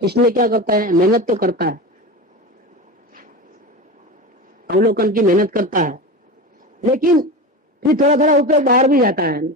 इसलिए क्या करता है, मेहनत तो करता है, अवलोकन की मेहनत करता है, लेकिन फिर थोड़ा थोड़ा ऊपर बाहर भी जाता है,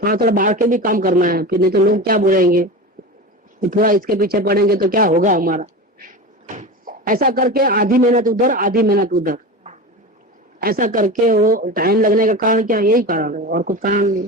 थोड़ा थोड़ा बाहर के भी काम करना है, फिर नहीं तो लोग क्या बोलेंगे, फिर थोड़ा इसके पीछे पड़ेंगे तो क्या होगा हमारा। ऐसा करके आधी मेहनत उधर आधी मेहनत उधर, ऐसा करके वो टाइम लगने का कारण क्या, यही कारण है और कुछ कारण नहीं।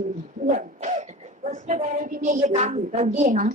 उसके गारंटी में ये काम कर दिए हम,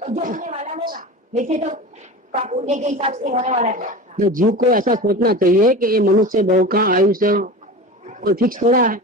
और जो होने वाला होगा वैसे तो पुण्य के हिसाब से होने वाला है। तो जीव को ऐसा सोचना चाहिए कि ये मनुष्य भाव का आयुष्य कोई फिक्स थोड़ा है,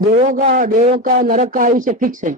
देवों का नरक का आयुष्य फिक्स है,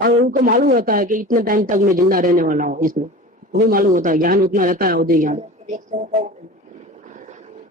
और उनको मालूम होता है कि इतने टाइम तक मैं जिंदा रहने वाला हूँ, इसमें वो मालूम होता है, ज्ञान उतना रहता है, उदय ज्ञान।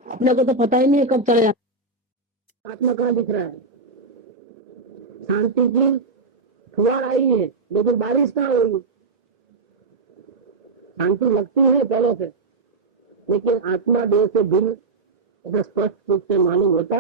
अपने को तो पता ही नहीं है कब चले जाए, आत्मा कहाँ दिख रहा है, शांति की फुहार आई है लेकिन बारिश कहाँ हो रही, शांति लगती है पहले से, लेकिन आत्मा देह से भिन्न ऐसा स्पष्ट रूप से मालूम होता।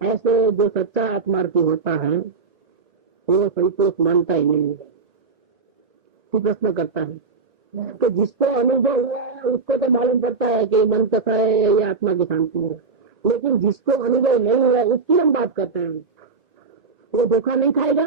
ऐसे जो सच्चा आत्मार्थी होता है वो संतोष मानता ही नहीं है, वो प्रश्न करता है। तो जिसको अनुभव हुआ है उसको तो मालूम पड़ता है कि मन कैसा है, ये आत्मा की शांति है, लेकिन जिसको अनुभव नहीं हुआ उसकी हम बात करते हैं, वो धोखा नहीं खाएगा।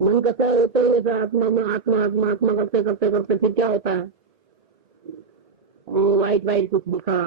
मन कैसा होते ही ऐसा आत्मा में आत्मा आत्मा आत्मा करते करते करते फिर क्या होता है, वो वाइट वाइट कुछ दिखा,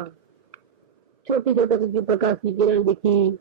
छोटी छोटी प्रकाश की किरण दिखी,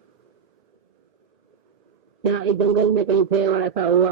या एक जंगल में कहीं थे और ऐसा हुआ,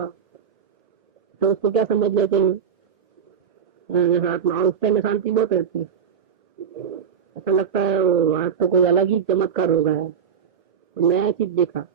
तो उसको क्या समझ लेते हैं, आत्मा, और उस टाइम शांति बहुत रहती है, ऐसा लगता है वो आज तो कोई अलग ही चमत्कार हो गया है, नया चीज देखा।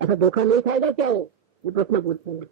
ऐसा धोखा नहीं खाएगा क्या वो, ये प्रश्न पूछते हैं।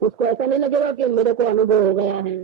उसको ऐसा नहीं लगेगा कि मेरे को अनुभव हो गया है,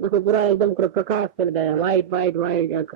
उसको पूरा एकदम प्रकाश चल गया, वाइट वाइट वाइट,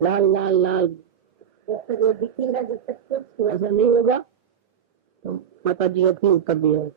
लाल लाल लाल, ऐसा नहीं होगा। तो माता जी अपनी उत्तर दिया,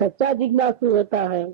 सच्चा जिज्ञासु होता है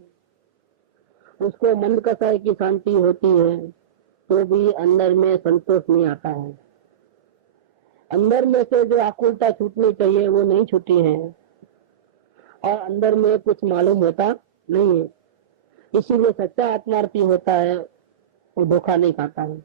उसको मन कसाई की शांति होती है तो भी अंदर में संतोष नहीं आता है, अंदर में से जो आकुलता छूटनी चाहिए वो नहीं छूटी है, और अंदर में कुछ मालूम होता नहीं है, इसीलिए सच्चा आत्मार्थी होता है वो धोखा नहीं खाता है।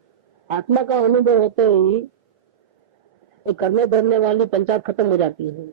आत्मा का अनुभव होते ही करने धरने वाली पंचायत खत्म हो जाती है।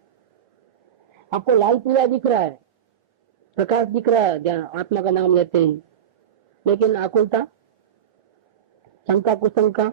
आपको लाल पीला दिख रहा है, प्रकाश दिख रहा है जहाँ आत्मा का नाम लेते हैं, लेकिन आकुलता, शंका कुशंका,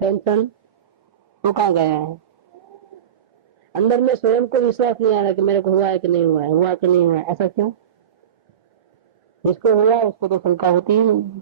टेंशन वो कहाँ गया है। अंदर में स्वयं को विश्वास नहीं आ रहा कि मेरे को हुआ है कि नहीं हुआ है, हुआ कि नहीं हुआ है, ऐसा क्यों। जिसको हुआ उसको तो शंका होती ही नहीं,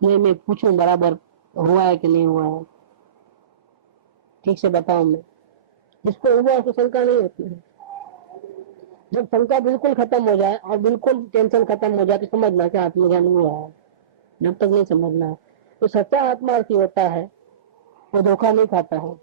ये मैं पूछूं बराबर हुआ है कि नहीं हुआ है, ठीक से बताओ मैं, जिसको हुआ उसको शंका नहीं होती है। जब शंका बिल्कुल खत्म हो जाए और बिल्कुल टेंशन खत्म हो जाए तो समझना कि आत्मज्ञान हुआ है, जब तक नहीं समझना है। तो सच्चा आत्मार्थी होता है वो धोखा नहीं खाता है,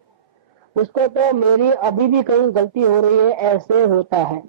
उसको तो मेरी अभी भी कहीं गलती हो रही है ऐसे होता है।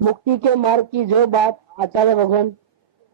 मुक्ति के मार्ग की जो बात आचार्य भगवान,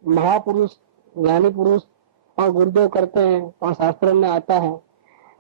महापुरुष, ज्ञानी पुरुष और गुरुदेव करते हैं और शास्त्रों में आता है,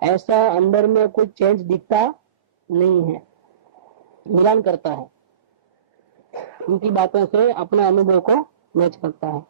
ऐसा अंदर में कुछ चेंज दिखता नहीं है, मिलान करता है, उनकी बातों से अपने अनुभव को मैच करता है,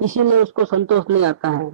इसीलिए उसको संतोष नहीं आता है।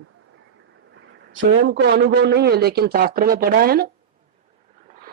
स्वयं को अनुभव नहीं है लेकिन शास्त्र में पढ़ा है ना,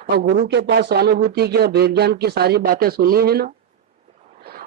और गुरु के पास अनुभूति की और विज्ञान की सारी बातें सुनी है ना,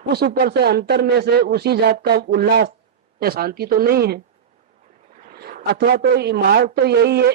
उस ऊपर से अंतर में से उसी जात का उल्लास या शांति तो नहीं है, अथवा तो मार्ग तो यही है,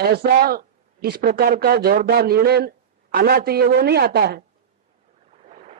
ऐसा इस प्रकार का जोरदार निर्णय आना चाहिए वो नहीं आता है,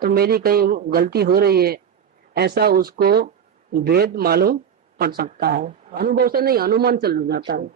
तो मेरी कहीं गलती हो रही है ऐसा उसको भेद मालूम पड़ सकता है, अनुभव से नहीं अनुमान चल जाता है।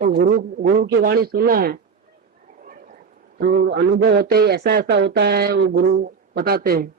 तो गुरु की वाणी सुना है तो अनुभव होते ही ऐसा ऐसा होता है, वो गुरु बताते हैं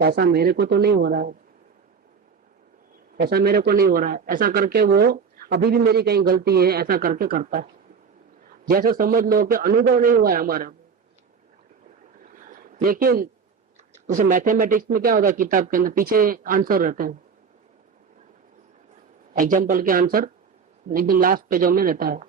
ऐसा मेरे को तो नहीं हो रहा है, ऐसा मेरे को नहीं हो रहा है, ऐसा करके वो अभी भी मेरी कहीं गलती है ऐसा करके करता है। जैसे समझ लो कि अनुभव नहीं हुआ है हमारा, लेकिन जैसे मैथमेटिक्स में क्या होता है, किताब के अंदर पीछे आंसर रहते हैं, एग्जाम्पल के आंसर एकदम लास्ट पेजों में रहता है,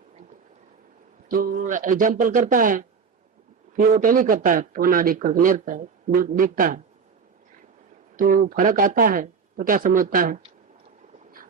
तो एग्जाम्पल करता है, फिर वो टैली करता है तो ना देख करके लेता है, देखता है तो फर्क आता है तो क्या समझता है,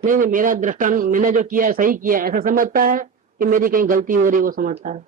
नहीं नहीं मेरा दृष्टांत मैंने जो किया सही किया ऐसा समझता है कि मेरी कहीं गलती हो रही वो समझता है।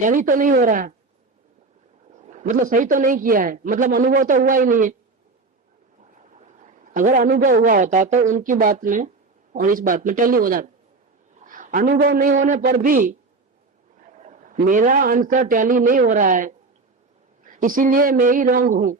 टैली तो नहीं हो रहा है मतलब सही तो नहीं किया है, मतलब अनुभव तो हुआ ही नहीं है। अगर अनुभव हुआ होता तो उनकी बात में और इस बात में टैली हो जाता। अनुभव नहीं होने पर भी मेरा आंसर टैली नहीं हो रहा है, इसीलिए मैं ही रॉन्ग हूं,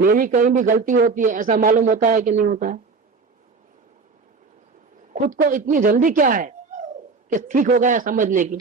मेरी कहीं भी गलती होती है ऐसा मालूम होता है कि नहीं होता है। खुद को इतनी जल्दी क्या है कि ठीक हो गया समझने की।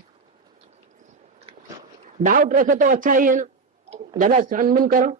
डाउट रखे तो अच्छा ही है ना, ज्यादा छानबीन करो,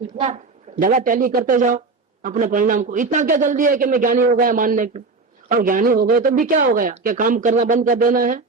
ज्यादा टैली करते जाओ अपने परिणाम को। इतना क्या जल्दी है कि मैं ज्ञानी हो गया मानने की, और ज्ञानी हो गए तो भी क्या हो गया, क्या काम करना बंद कर देना है?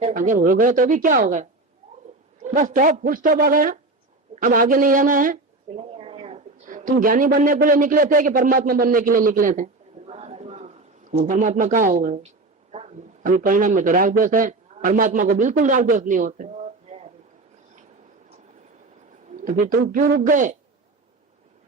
अगर हो गए तो भी क्या हो गया, बस स्टॉप, फुल स्टॉप आ गया, अब आगे नहीं जाना है। तुम ज्ञानी बनने के लिए निकले थे कि परमात्मा बनने के लिए निकले थे? परमात्मा कहाँ हो गए? अभी परिणाम में तो राग द्वेष है, परमात्मा को बिल्कुल राग द्वेष नहीं होते, तो फिर तुम क्यों रुक गए?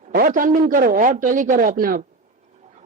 और छानबीन करो और टैली करो अपने आप,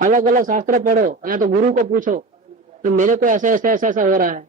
अलग अलग शास्त्र पढ़ो या तो गुरु को पूछो तो मेरे को ऐसा ऐसा ऐसा ऐसा हो रहा है।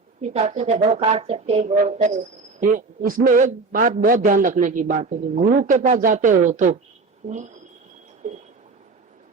इसमें एक बात बहुत ध्यान रखने की बात है कि गुरु के पास जाते हो तो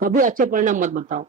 कभी अच्छे परिणाम मत बताओ,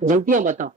गलतियां बताओ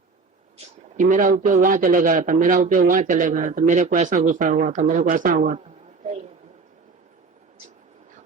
कि मेरा उपयोग वहां चले गया था, मेरा उपयोग वहां चले गया था, मेरे को ऐसा गुस्सा हुआ था, मेरे को ऐसा हुआ था,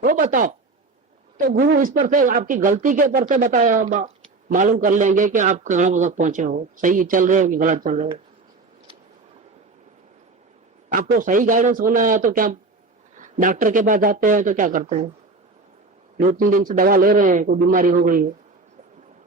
वो बताओ। तो गुरु इस पर से आपकी गलती के पर से बताया मालूम कर लेंगे कि आप कहाँ तक पहुंचे हो, सही चल रहे हो कि गलत चल रहे हो। आपको सही गाइडेंस होना है तो क्या डॉक्टर के पास जाते हैं तो क्या करते हैं, 2-3 दिन से दवा ले रहे हैं, कोई बीमारी हो गई है,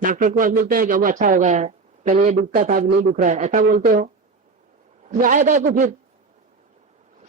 डॉक्टर के पास बोलते हैं कि अब अच्छा हो गया है, पहले ये दुखता था अब नहीं दुख रहा है, ऐसा बोलते हो? तो आएगा को फिर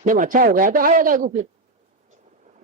जब अच्छा हो गया तो आएगा को फिर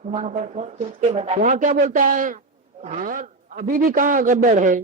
वहां क्या बोलता है, हाँ अभी भी कहाँ गड़बड़ है।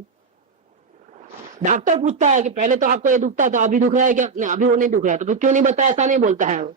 डॉक्टर पूछता है कि पहले तो आपको ये दुखता था अभी दुख रहा है क्या? नहीं अभी वो नहीं दुख रहा है, तो क्यों नहीं बताया? ऐसा नहीं बोलता है वो,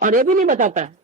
और ये भी नहीं बताता है,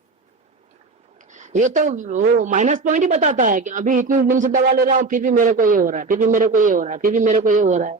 ये तो वो माइनस पॉइंट ही बताता है कि अभी इतने दिन से दवा ले रहा हूँ फिर भी मेरे को ये हो रहा है, फिर भी मेरे को ये हो रहा है, फिर भी मेरे को ये हो रहा है।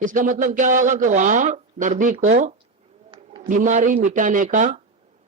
इसका मतलब क्या होगा कि वहां दर्दी को बीमारी मिटाने का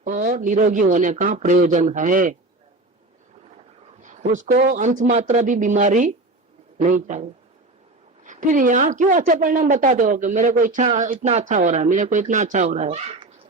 और निरोगी होने का प्रयोजन है, उसको अंश मात्र भी बीमारी नहीं चाहिए। फिर यहाँ क्यों अच्छे परिणाम बताते हो कि मेरे को इतना अच्छा हो रहा है, मेरे को इतना अच्छा हो रहा है,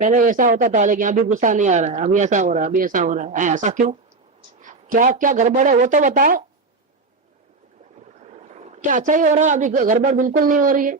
पहले ऐसा होता था लेकिन अभी गुस्सा नहीं आ रहा है, अभी ऐसा हो रहा है, अभी ऐसा हो रहा है, ऐसा क्यों? क्या क्या गड़बड़ है वो तो बताओ। क्या अच्छा ही हो रहा है, अभी गड़बड़ बिल्कुल नहीं हो रही है?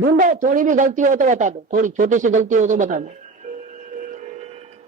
ढूंढो, थोड़ी भी गलती हो तो बता दो, थोड़ी छोटी सी गलती हो तो बता दो,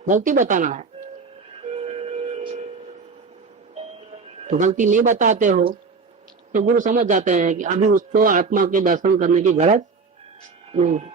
गलती बताना है। तो गलती नहीं बताते हो तो गुरु समझ जाते हैं कि अभी उसको आत्मा के दर्शन करने की गरज नहीं है।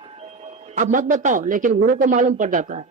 अब मत बताओ, लेकिन गुरु को मालूम पड़ जाता है।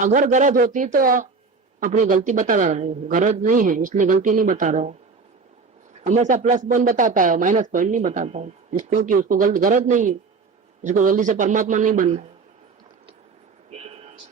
अगर गरज होती तो अपनी गलती बता रहा है, गरज नहीं है इसलिए गलती नहीं बता रहा है। हमेशा प्लस पॉइंट बताता है, माइनस पॉइंट नहीं बताता है, क्योंकि उसको गरज नहीं है, इसको जल्दी से परमात्मा नहीं बनना है,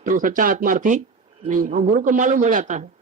तो सच्चा आत्मार्थी नहीं। और गुरु को मालूम हो जाता है।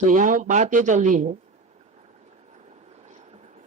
तो यहाँ बात ये चल रही है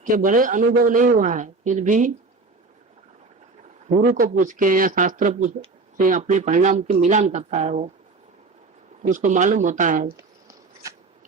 कि बड़े अनुभव नहीं हुआ है फिर भी गुरु को पूछ के या शास्त्र पूछ से अपने परिणाम के मिलान करता है वो, उसको मालूम होता है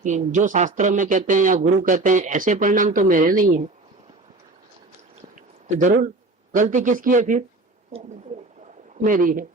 कि जो शास्त्र में कहते हैं या गुरु कहते हैं ऐसे परिणाम तो मेरे नहीं है, तो जरूर गलती किसकी है? फिर मेरी है।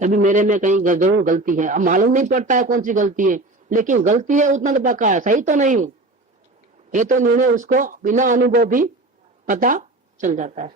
अभी मेरे में कहीं जरूर गलती है। अब मालूम नहीं पड़ता है कौन सी गलती है, लेकिन गलती है उतना तो पक्का है, सही तो नहीं हूं, ये तो निर्णय उसको बिना अनुभव भी पता चल जाता है।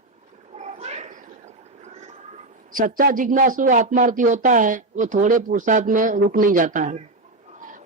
सच्चा जिज्ञासु आत्मार्थी होता है, वो थोड़े पुरुषार्थ में रुक नहीं जाता है।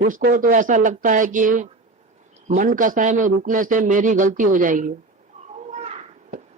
उसको तो ऐसा लगता है कि मन कसाय में रुकने से मेरी गलती हो जाएगी,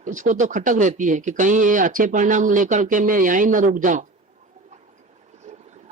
इसको तो खटक रहती है कि कहीं ये अच्छे परिणाम लेकर के मैं यहीं न रुक जाऊं।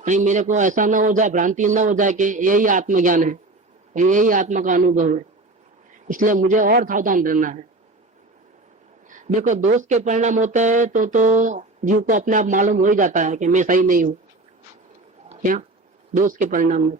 कहीं मेरे को ऐसा ना हो जाए, भ्रांति ना हो जाए कि यही आत्मज्ञान है, यही आत्मा का अनुभव है। इसलिए मुझे और सावधान रहना है। देखो दोष के परिणाम होते हैं तो जीव को अपने आप मालूम हो ही जाता है कि मैं सही नहीं हूँ, क्या दोष के परिणाम में।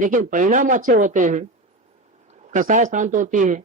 लेकिन परिणाम अच्छे होते हैं, कसाय शांत होती है,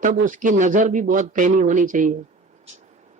तब उसकी नजर भी बहुत पैनी होनी चाहिए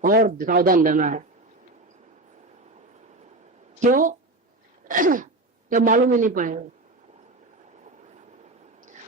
और सावधान रहना है। क्यों? जब मालूम ही नहीं पाएगा।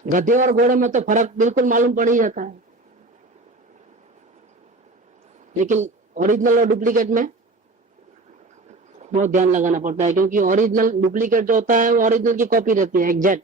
गधे और घोड़े में तो फर्क बिल्कुल मालूम पड़ ही जाता है, लेकिन ओरिजिनल और डुप्लीकेट में बहुत ध्यान लगाना पड़ता है, क्योंकि ओरिजिनल डुप्लीकेट जो होता है वो ओरिजिनल की कॉपी रहती है, एग्जैक्ट।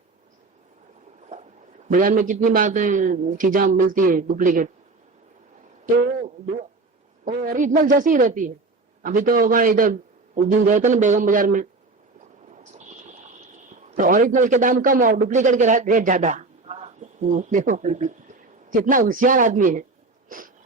बाजार में कितनी बातें चीजें मिलती है डुप्लीकेट, तो वो ओरिजिनल जैसी ही रहती है। अभी तो होगा इधर उस दिन गए थे ना बेगम बाजार में, तो ओरिजिनल के दाम कम और डुप्लीकेट के रेट ज्यादा। देखो कितना होशियार आदमी है,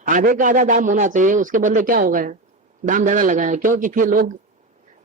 आधे का आधा दाम होना चाहिए, उसके बदले क्या हो गया, दाम ज्यादा लगाया। क्योंकि फिर लोग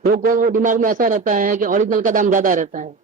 को दिमाग में ऐसा रहता है कि ओरिजिनल का दाम ज्यादा रहता है,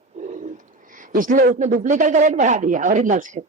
इसलिए उसने डुप्लीकेट का रेट बढ़ा दिया ओरिजिनल से।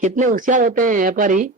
कितने होशियार होते हैं व्यापारी।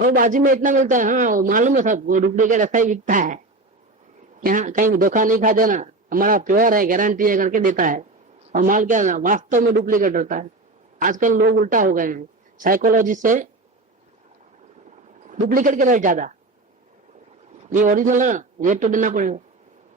और बाजू में इतना मिलता है, हाँ मालूम है सब, वो डुप्लीकेट ऐसा ही बिकता है, यहाँ कहीं धोखा नहीं खा देना, हमारा प्योर है, गारंटी है करके देता है, और माल क्या वास्तव में डुप्लीकेट होता है। आजकल लोग उल्टा हो गए हैं, साइकोलॉजी से डुप्लीकेट के रेट ज्यादा, ये ओरिजिनल है रेट तो देना पड़ेगा,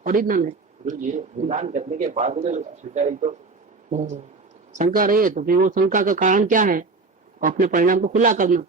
ओरिजिनल है। ये मिलान करने के बाद में स्वीकारी तो शंका रही है, तो फिर वो शंका का कारण क्या है, अपने परिणाम को खुला करना।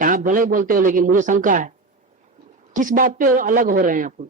आप भले ही बोलते हो लेकिन मुझे शंका है, किस बात पे अलग हो रहे हैं अपन।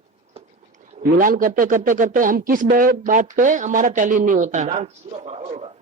मिलान करते करते करते हम किस बात पे हमारा टैली नहीं होता है। मिलान पूरा बराबर होगा,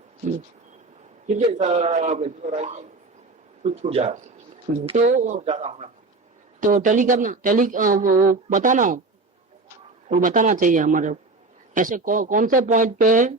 क्योंकि कुछ छूट जाए तो टैली करना, टैली वो बताना चाहिए हमारे ऐसे कौन से पॉइंट पे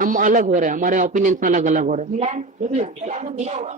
हम अलग हो रहे हैं, हमारे ओपिनियन अलग अलग हो रहे हैं। मिलान इस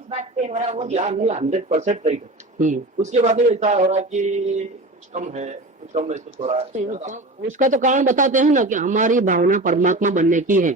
बात पे हो रहा है, वो 100% राइट है। उसके बाद ऐसा हो रहा है कि कुछ कम है, कुछ कम महसूस हो रहा है। उसका तो कारण बताते हैं ना कि हमारी भावना परमात्मा बनने की है,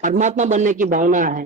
परमात्मा बनने की भावना है,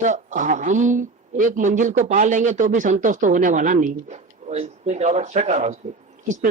तो हम एक मंजिल को पा लेंगे तो भी संतोष तो होने वाला नहीं। इसमें क्या होगा, शक आ रहा है इस पे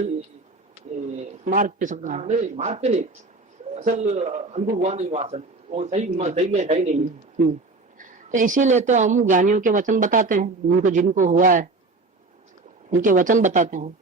मार्ग पे सकता नहीं, मार्ग पे नहीं, असल अनुभव हुआ नहीं, असल वो सही में है ही नहीं। तो इसीलिए तो हम ज्ञानियों के वचन बताते हैं, उनको जिनको हुआ है उनके वचन बताते हैं।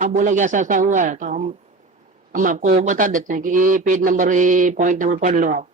अब बोला कि ऐसा ऐसा हुआ है, तो हम आपको बता देते हैं कि ये पेज नंबर, ये पॉइंट नंबर पढ़ लो आप।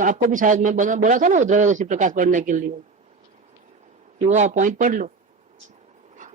आपको भी शायद मैं बोला था ना द्रव्यदर्शी प्रकाश पढ़ने के लिए, कि वो आप पॉइंट पढ़ लो।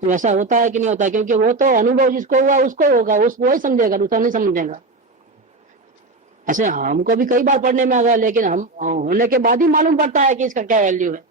तो वैसा होता है कि नहीं होता, क्योंकि वो तो अनुभव जिसको हुआ उसको होगा, उसको वही समझेगा, दूसरा नहीं समझेगा। ऐसे हमको भी कई बार पढ़ने में आ गया, लेकिन हम होने के बाद ही मालूम पड़ता है कि इसका क्या वैल्यू है,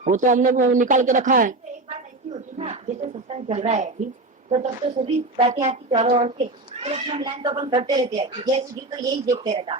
वो तो हमने निकाल के रखा है। एक बात ऐसी होती है ना, जैसे सत्संग चल रहा है अभी, तो तब तो सभी बातें आती चारों ओर से, तो अपना मिलान तो अपन करते रहते हैं, जैसे जी तो यही देखते रहता,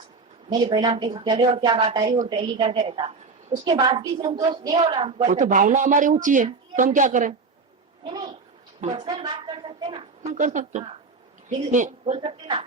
मेरे परिणाम कैसे चले और क्या बात आई, वो टैली करते रहता। उसके बाद भी संतोष नहीं हो रहा हमको। तो भावना हमारी ऊंची है, तो हम क्या करें? नहीं पर्सनल बात कर सकते ना, हम कर सकते हैं, बोल सकते ना,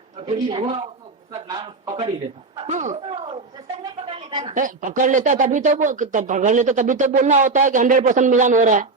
पकड़ ही लेता, सत्संग में पकड़ लेता ना, पकड़ लेता तभी तो बोलना होता है कि 100% मिलान हो रहा है।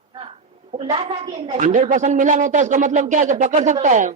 उल्लास आती अंदर, 100% मिलान होता है, इसका मतलब क्या है कि पकड़ सकता है।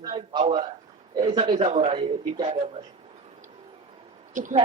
ऐसा कैसा हो रहा है, ये क्या कर रहा है?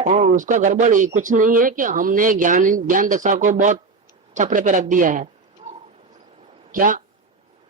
और उसका गड़बड़ कुछ नहीं है कि हमने ज्ञान दशा को बहुत छपरे पे रख दिया है। क्या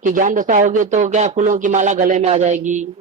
कि ज्ञान दशा होगी तो क्या फूलों की माला गले में आ जाएगी,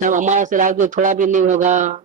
जब हमारा सिर आगे थोड़ा भी नहीं होगा,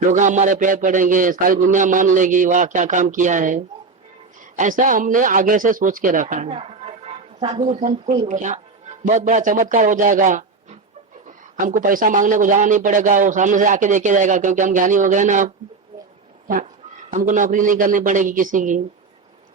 लोग हमारे पैर पड़ेंगे, सारी दुनिया मान लेगी वाह क्या काम किया है। ऐसा हमने आगे से सोच के रखा है। साधु संत कोई क्या बहुत बड़ा चमत्कार हो जाएगा, हमको पैसा मांगने को जाना नहीं पड़ेगा, वो सामने से आके देके जाएगा, क्योंकि हम ज्ञानी हो गए ना। अब हमको नौकरी नहीं करनी पड़ेगी किसी की,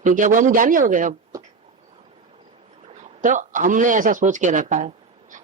क्योंकि अब हम ज्ञानी हो गए। अब तो हमने ऐसा सोच के रखा है,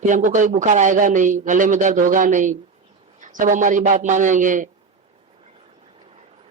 फिर हमको कभी बुखार आएगा नहीं, गले में दर्द होगा नहीं, सब हमारी बात मानेंगे।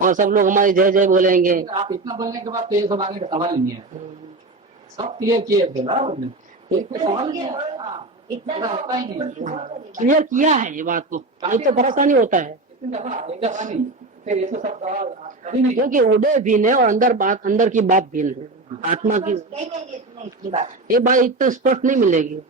और सब लोग हमारी जय जय बोलेंगे। आप इतना बोलने के बाद तो ये सब आगे का सवाल ही नहीं है, सब क्लियर किए थे बराबर में, कोई सवाल नहीं है। हाँ, इतना होता ही नहीं, क्लियर किया है ये बात को, ये तो भरोसा नहीं होता है। एक दफा नहीं, फिर ये सब कभी नहीं। क्योंकि उदय भिन्न है और अंदर की बात भिन्न है, आत्मा की ये बात इतना स्पष्ट नहीं मिलेगी।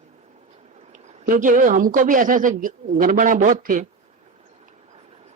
क्योंकि हमको भी ऐसे ऐसे गड़बड़ा बहुत थे,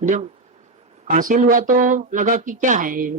जब हासिल हुआ तो लगा कि क्या है ये,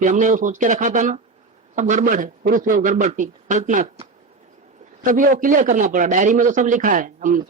कि हमने वो सोच के रखा था ना सब गड़बड़ है, पुरुष में गड़बड़ थी, कल्पना, तभी वो क्लियर करना पड़ा। डायरी में तो सब लिखा है हमने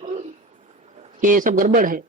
कि ये सब गड़बड़ है,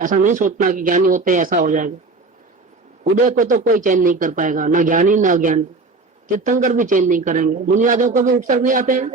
ऐसा नहीं सोचना कि ज्ञानी होते हैं ऐसा हो जाएगा। उदय को तो कोई चेंज नहीं कर पाएगा, ना ज्ञानी ना अज्ञानी, तीर्थंकर भी चेंज नहीं करेंगे, बुनियादों को भी उपसर्ग नहीं आते हैं।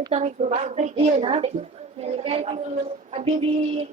अभी भी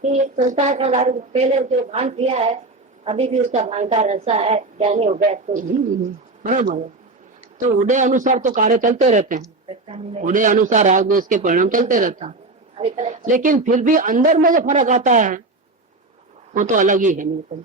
संसार का लाभ पहले जो भान किया है अभी भी उसका भान का रसा है, ज्ञानी हो गया तो बराबर है। तो उदय अनुसार तो कार्य चलते रहते हैं, उदय अनुसार राग द्वेष के परिणाम चलते रहता है, लेकिन फिर भी अंदर में जो फर्क आता है वो तो अलग ही है। मेरे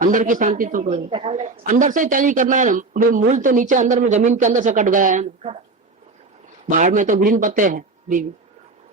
अंदर की शांति तो कोई अंदर से तय करना है ना, अभी मूल तो नीचे अंदर में जमीन के अंदर से कट गया है ना, बाहर में तो ग्रीन पत्ते हैं,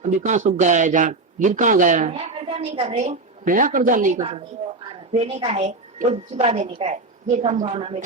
अभी कहाँ सूख गया है झाड़, गिर कहाँ गया है। नया कर्जा नहीं कर रहे, नया कर्जा नहीं कर रहे, देने का है वो चुका देने का है, ये संभावना में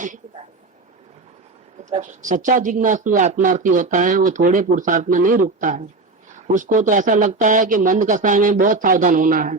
सच्चा जिज्ञासु आत्मार्थी होता है, वो थोड़े पुरुषार्थ में नहीं रुकता है। उसको तो ऐसा लगता है कि मंद कसाय में बहुत सावधान होना है,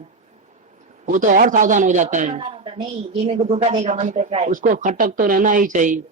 वो तो और सावधान हो जाता है। नहीं, ये मेरे को धोखा देगा मन कसाय, उसको खटक तो रहना ही चाहिए,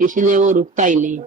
इसलिए वो रुकता ही नहीं।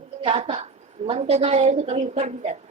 मन कसाय है तो कभी उखड़ भी जाता।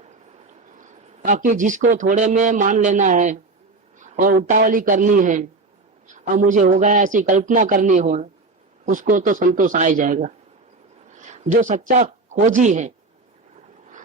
बाकी जिसको थोड़े में मान लेना है और उतावली करनी है और मुझे होगा ऐसी कल्पना करनी हो, उसको तो संतोष आ ही जाएगा। जो सच्चा खोजी है,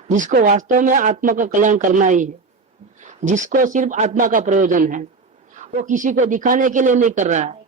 जिसको वास्तव में आत्मा का कल्याण करना ही है, जिसको सिर्फ आत्मा का प्रयोजन है, वो किसी को दिखाने के लिए नहीं कर रहा है,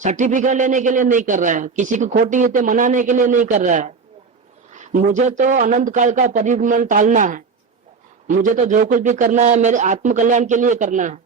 सर्टिफिकेट लेने के लिए नहीं कर रहा है, किसी को खोटी हितें मनाने के लिए नहीं कर रहा है। मुझे तो अनंत काल का परिभ्रमण टालना है, मुझे तो जो कुछ भी करना है मेरे आत्म कल्याण के लिए करना है।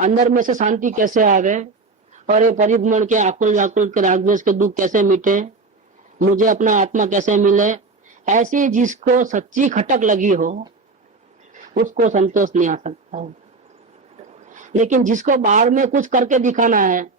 अंदर में से शांति कैसे आवे और ये परिभ्रमण के आकुल व्याकुल के राग द्वेष के दुख कैसे मिटे, मुझे अपना आत्मा कैसे मिले, ऐसी जिसको सच्ची खटक लगी हो उसको संतोष नहीं आ सकता है। लेकिन जिसको बाहर में कुछ करके दिखाना है,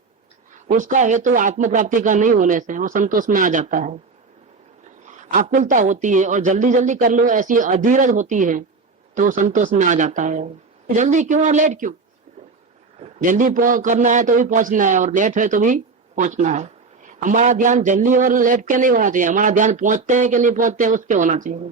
उसका हेतु आत्म प्राप्ति का नहीं होने से वो संतोष में आ जाता है। आकुलता होती है और जल्दी जल्दी कर लो ऐसी अधीरज होती है तो संतोष में आ जाता है। जल्दी क्यों और लेट क्यों, जल्दी करना है तो भी पहुंचना है और लेट है तो भी पहुंचना है। हमारा ध्यान जल्दी और लेट के नहीं होना चाहिए, हमारा ध्यान पहुंचते हैं कि नहीं पहुंचते हैं उस पे होना चाहिए।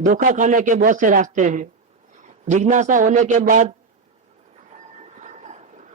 धोखा खाने के बहुत से रास्ते हैं, जिज्ञासा होने के बाद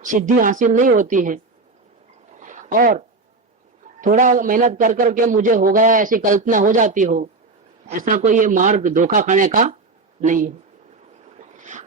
सिद्धि हासिल नहीं होती है और थोड़ा मेहनत कर करके मुझे हो गया ऐसी कल्पना हो जाती हो, ऐसा कोई ये मार्ग धोखा खाने का नहीं है।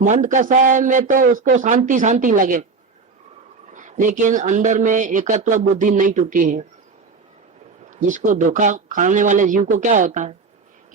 मंद कसाय में तो उसको शांति शांति लगे, लेकिन अंदर में एकत्व बुद्धि नहीं टूटी है। जिसको धोखा खाने वाले जीव को क्या होता है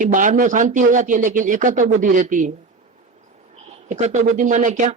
कि बाद में शांति हो जाती है लेकिन एकत्व बुद्धि रहती है। एकत्व बुद्धि माने क्या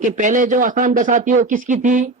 कि पहले जो अशांत दशा थी वो किसकी थी,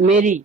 मेरी।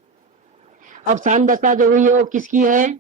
अब शांत दशा जो हुई है वो किसकी है,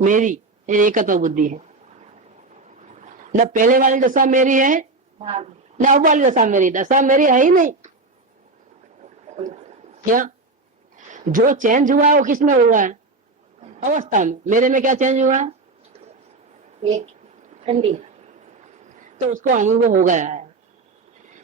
मेरी। एकत्व बुद्धि है। न पहले वाली दशा मेरी है न अब वाली दशा मेरी, दशा मेरी है ही नहीं। क्या जो चेंज हुआ है वो किस में हुआ है, अवस्था में। मेरे में क्या चेंज हुआ है, एक ठंडी, तो उसको अनुभव हो गया है।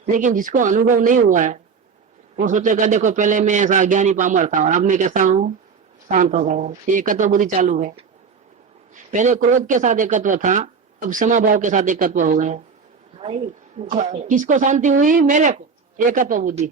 लेकिन जिसको अनुभव नहीं हुआ है वो सोचेगा देखो पहले मैं ऐसा अज्ञानी पामर था और अब मैं कैसा हूँ, शांत हो गया। एकत्व बुद्धि चालू है। पहले क्रोध के साथ एकत्व था, अब समाभाव के साथ एकत्व हो गया। किसको शांति हुई, मेरे को। एकत्व बुद्धि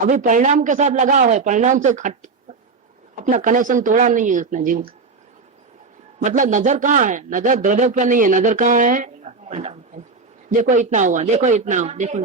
अभी परिणाम के साथ लगा हुआ है, परिणाम से अपना कनेक्शन तोड़ा नहीं है उसने जीव। मतलब नजर कहाँ है, नजर द्रव्य पे नहीं है, नजर कहाँ है, देखो इतना हुआ, देखो इतना हुआ, देखो।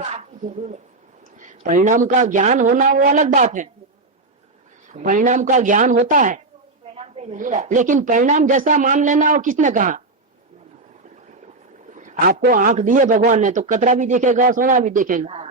परिणाम का ज्ञान होना वो अलग बात है, परिणाम का ज्ञान होता है, लेकिन परिणाम जैसा मान लेना और किसने कहा। आपको आंख दी है भगवान ने तो कतरा भी देखेगा और सोना भी देखेगा।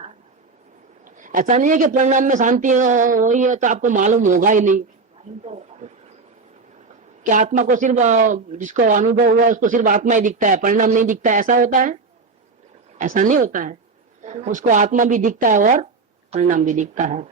ऐसा नहीं है कि परिणाम में शांति हुई है तो आपको मालूम होगा ही नहीं कि आत्मा को सिर्फ जिसको अनुभव हुआ उसको सिर्फ आत्मा ही दिखता है, परिणाम नहीं दिखता है, ऐसा होता है? ऐसा नहीं होता है। उसको आत्मा भी दिखता है और परिणाम भी दिखता है।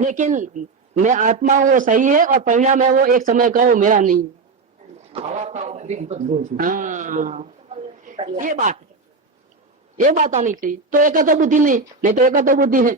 लेकिन मैं आत्मा हूँ वो सही है और परिणाम है वो एक समय का, वो मेरा नहीं है। हाँ, ये बात आनी चाहिए। तो एकत्व बुद्धि नहीं तो एकत्व बुद्धि है।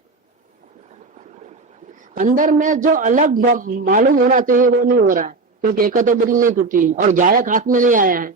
अंदर में जो अलग मालूम होना चाहिए वो नहीं हो रहा है, क्योंकि एकत्व बुद्धि नहीं टूटी है और जायक हाथ में नहीं आया है,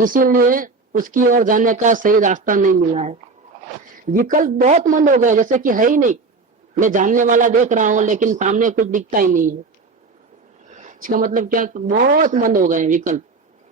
इसीलिए उसकी ओर जाने का सही रास्ता नहीं मिला है। विकल्प बहुत मंद हो गए, जैसे कि है ही नहीं। मैं जानने वाला देख रहा हूँ लेकिन सामने कुछ दिखता ही नहीं है। इसका मतलब क्या? बहुत मंद हो गए विकल्प,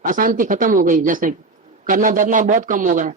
अशांति खत्म हो गई, जैसे करना धरना बहुत कम हो गया।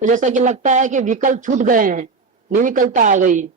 तो जैसा कि लगता है कि विकल्प छूट गए हैं, निर्विकल्पता आ गई,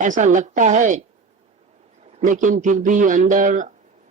ऐसा लगता है। लेकिन फिर भी अंदर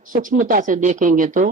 सूक्ष्मता से देखेंगे तो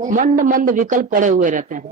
मंद मंद विकल्प पड़े हुए रहते हैं।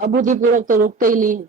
अबुद्धिपूर्वक तो रुकते ही नहीं।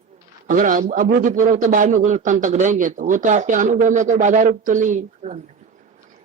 अगर अबुद्धिपूर्वक तो बाद में गुणस्थान तक रहेंगे तो वो तो आपके अनुभव में कोई बाधा रूप तो नहीं है।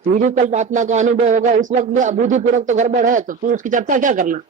निर्विकल्प आत्मा का अनुभव होगा, उस वक्त में अबुद्धिपूर्वक तो गड़बड़ है, तो फिर उसकी चर्चा क्या करना?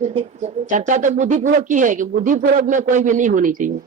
चर्चा तो बुद्धिपूर्वक की है कि बुद्धिपूर्वक में कोई भी नहीं होनी चाहिए।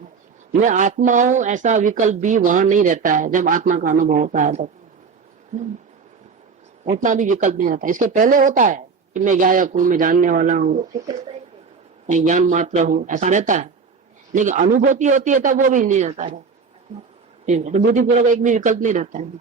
मैं आत्मा हूँ ऐसा विकल्प भी वहां नहीं रहता है। जब आत्मा का अनुभव होता है तो उतना भी विकल्प नहीं रहता। इसके पहले होता है कि मैं गायक हूँ, मैं जानने वाला हूँ, मैं ज्ञान मात्र हूँ, ऐसा रहता है। लेकिन अनुभूति होती है तब वो भी नहीं रहता है। तो बुद्धिपूर्वक एक भी विकल्प नहीं रहता है।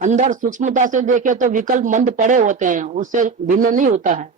अंदर सूक्ष्मता से देखे तो विकल्प मंद पड़े होते हैं, उससे भिन्न नहीं होता है।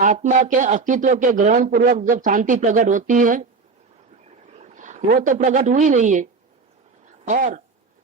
आत्मा के अस्तित्व के ग्रहण पूर्वक जब शांति प्रकट होती है वो तो प्रकट हुई नहीं है, और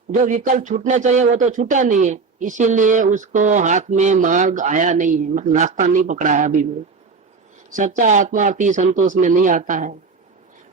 जो विकल्प छूटने चाहिए वो तो छूटा नहीं है। इसीलिए उसको हाथ में मार्ग आया नहीं है, मतलब रास्ता नहीं पकड़ा है अभी भी। सच्चा आत्मार्थी संतोष में नहीं आता है,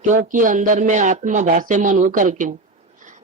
क्योंकि अंदर में आत्मा भाष्यमान होकर के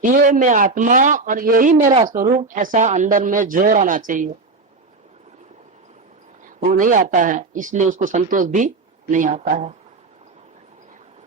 ये मैं आत्मा और यही मेरा स्वरूप, ऐसा अंदर में जोर आना चाहिए, वो नहीं आता है। इसलिए उसको संतोष भी नहीं आता है।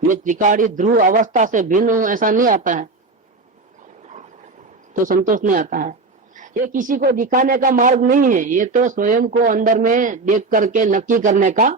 मैं त्रिकाली ध्रुव अवस्था से भिन्न हूं, ऐसा नहीं आता है तो संतोष नहीं आता है। ये किसी को दिखाने का मार्ग नहीं है, ये तो स्वयं को अंदर में देख करके नक्की करने का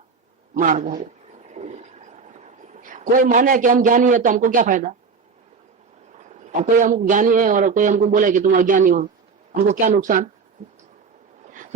मार्ग है। कोई माने कि हम ज्ञानी है तो हमको क्या फायदा, और कोई हम ज्ञानी है और कोई हमको बोले कि तुम अज्ञानी हो, हमको क्या नुकसान?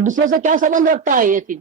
दूसरे से क्या संबंध रखता है ये चीज?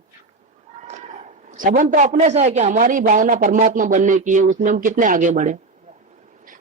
संबंध तो अपने से है कि हमारी भावना परमात्मा बनने की है, उसमें हम कितने आगे बढ़े,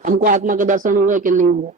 हमको आत्मा के दर्शन हुए कि नहीं हुए,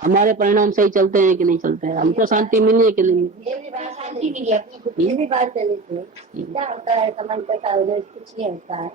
हमारे परिणाम सही चलते हैं कि नहीं चलते हैं, हमको शांति मिली है कि नहीं। ये भी बात चली थी, क्या होता है समझ पता हो जाए, कुछ नहीं होता है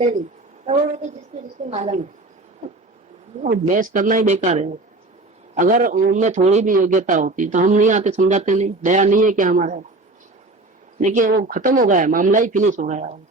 चलिए, तो वो तो जिसको मालूम है। बहस करना ही बेकार है। अगर उनमें थोड़ी भी योग्यता होती तो हम नहीं आते, समझाते नहीं। दया नहीं है क्या हमारा? लेकिन वो खत्म हो गया है, मामला ही फिनिश हो गया है।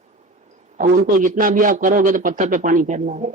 और उनको जितना भी आप करोगे तो पत्थर पे पानी फेरना है,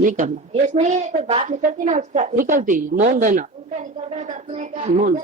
नहीं करना। देश नहीं है, कोई बात निकलती ना उसका, निकलती मौन रहना, उनका निकल रहा था अपने का मौन,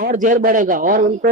और जेर बढ़ेगा और उनको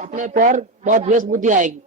अपने पर बहुत द्वेष बुद्धि आएगी।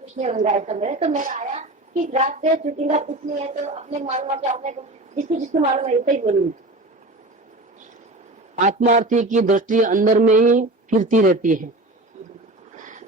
कुछ नहीं होगा ऐसा। मेरे तो मेरा आया कि रात से छुट्टी का कुछ नहीं है, तो अपने मालूम है, अपने जिसको मालूम है ऐसा ही बोलूंगी। आत्मार्थी की दृष्टि अंदर में ही फिरती रहती है।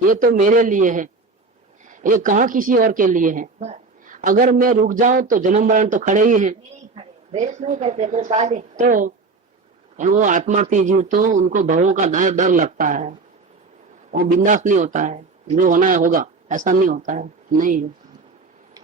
ये तो मेरे लिए है, ये कहाँ किसी और के लिए है। अगर मैं रुक जाऊं तो जन्म मरण तो खड़े ही है। तो वो आत्मार्थी जीव तो उनको भवों का डर लगता है, वो बिंदास नहीं होता है। जो होना है होगा, ऐसा नहीं होता है। नहीं,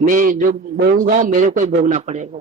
मैं जो बोलूंगा मेरे को ही भोगना पड़ेगा।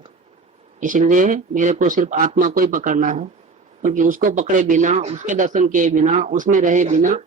इसलिए मेरे को सिर्फ आत्मा को ही पकड़ना है, क्योंकि उसको पकड़े बिना, उसके दर्शन किए बिना, उसमें रहे बिना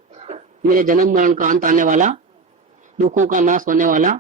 मेरे जन्म मरण का अंत आने वाला, दुखों का नाश होने वाला।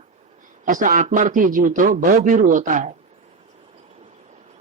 ऐसा आत्मार्थी जीव तो बहुभीरु होता है।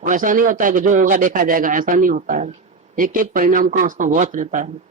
ऐसा नहीं होता है कि जो होगा देखा जाएगा, ऐसा नहीं होता है। एक एक परिणाम का उसका वश रहता है।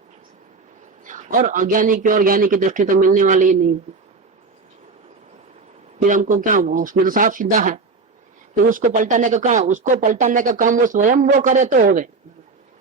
और अज्ञानी की और ज्ञानी की दृष्टि तो मिलने वाली ही नहीं। फिर हमको क्या, उसमें तो साफ सीधा है। फिर उसको पलटाने का काम, उसको पलटाने का काम वो स्वयं वो करे तो हो गए।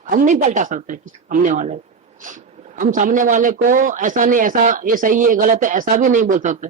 हम नहीं पलटा सकते सामने वाले। हम सामने वाले को ऐसा नहीं, ऐसा ये सही है गलत है ऐसा भी नहीं बोल सकते।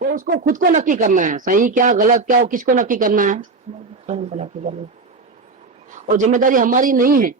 वो उसको खुद को नक्की करना है, सही क्या गलत क्या, वो किसको नक्की करना है, स्वयं को नक्की करना है। और जिम्मेदारी हमारी नहीं है,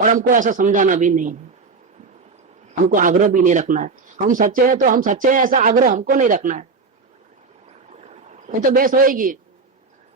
और हमको ऐसा समझाना भी नहीं है, हमको आग्रह भी नहीं रखना है। हम सच्चे हैं तो हम सच्चे हैं ऐसा आग्रह हमको नहीं रखना है, नहीं तो बहस होएगी।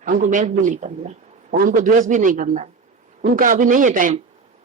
हमको बहस भी नहीं करना है और हमको द्वेष भी नहीं करना है। उनका अभी नहीं है टाइम,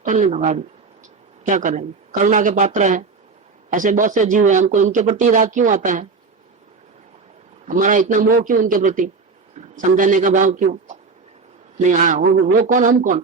करने दो बाद, क्या करेंगे, करुणा के पात्र है, ऐसे बहुत से जीव है, हमको इनके प्रति राग क्यों आता है, हमारा इतना मोह क्यों इनके प्रति, समझाने का भाव क्यों नहीं। हाँ वो कौन हम कौन,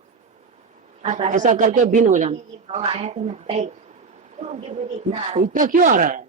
ऐसा करके भिन्न हो जाना। ये भाव आया तो मैं हटाई, तो उनके प्रति इतना आ रहा है। इतना क्यों आ रहा है,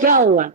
क्या हुआ,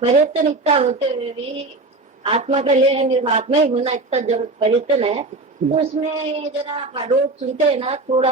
परिवर्तन इतना होते हुए भी आत्मा का लिए है, मेरे आत्मा ही होना इतना जब परिवर्तन है, तो उसमें जरा रोज सुनते हैं ना, थोड़ा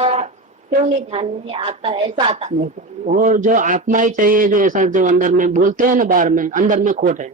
क्यों नहीं ध्यान में आता है, ऐसा आता है। वो जो आत्मा ही चाहिए, जो ऐसा जो अंदर में बोलते हैं ना, बाहर में अंदर में खोट है,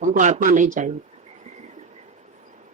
उनको आत्मा नहीं चाहिए।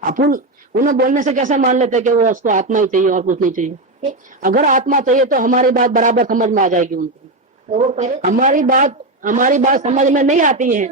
अपन उन्हें बोलने से कैसे मान लेते कि वो उसको आत्मा ही चाहिए और कुछ नहीं चाहिए। अगर आत्मा चाहिए तो हमारी बात बराबर समझ में आ जाएगी उनको, तो हमारी बात समझ में नहीं आती है।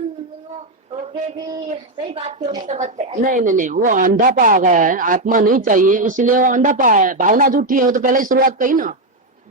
भी सही बात क्यों नहीं समझते हैं? नहीं, वो अंधा पा आ गया है, आत्मा नहीं चाहिए इसलिए वो अंधा पा है, भावना झूठी है। तो पहले ही शुरुआत कही ना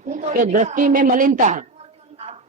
कि दृष्टि में मलिनता है।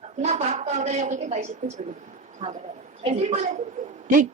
अपना पाप का अगर बोल के भाई से कुछ नहीं। हाँ बराबर, ऐसे ही बोले। ठीक,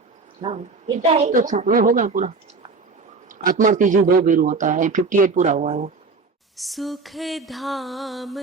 इतना ही तो अच्छा ये होगा पूरा। आत्मार्थी जीव भव बेरू होता है, 58 पूरा हुआ है। सुख धाम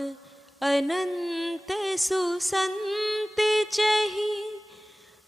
अनंत सुसंत चही,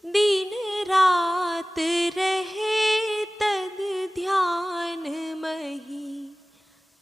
दिन रात रहे तद ध्यान मही,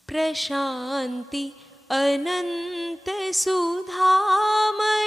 प्रशांति अनंत सुधामय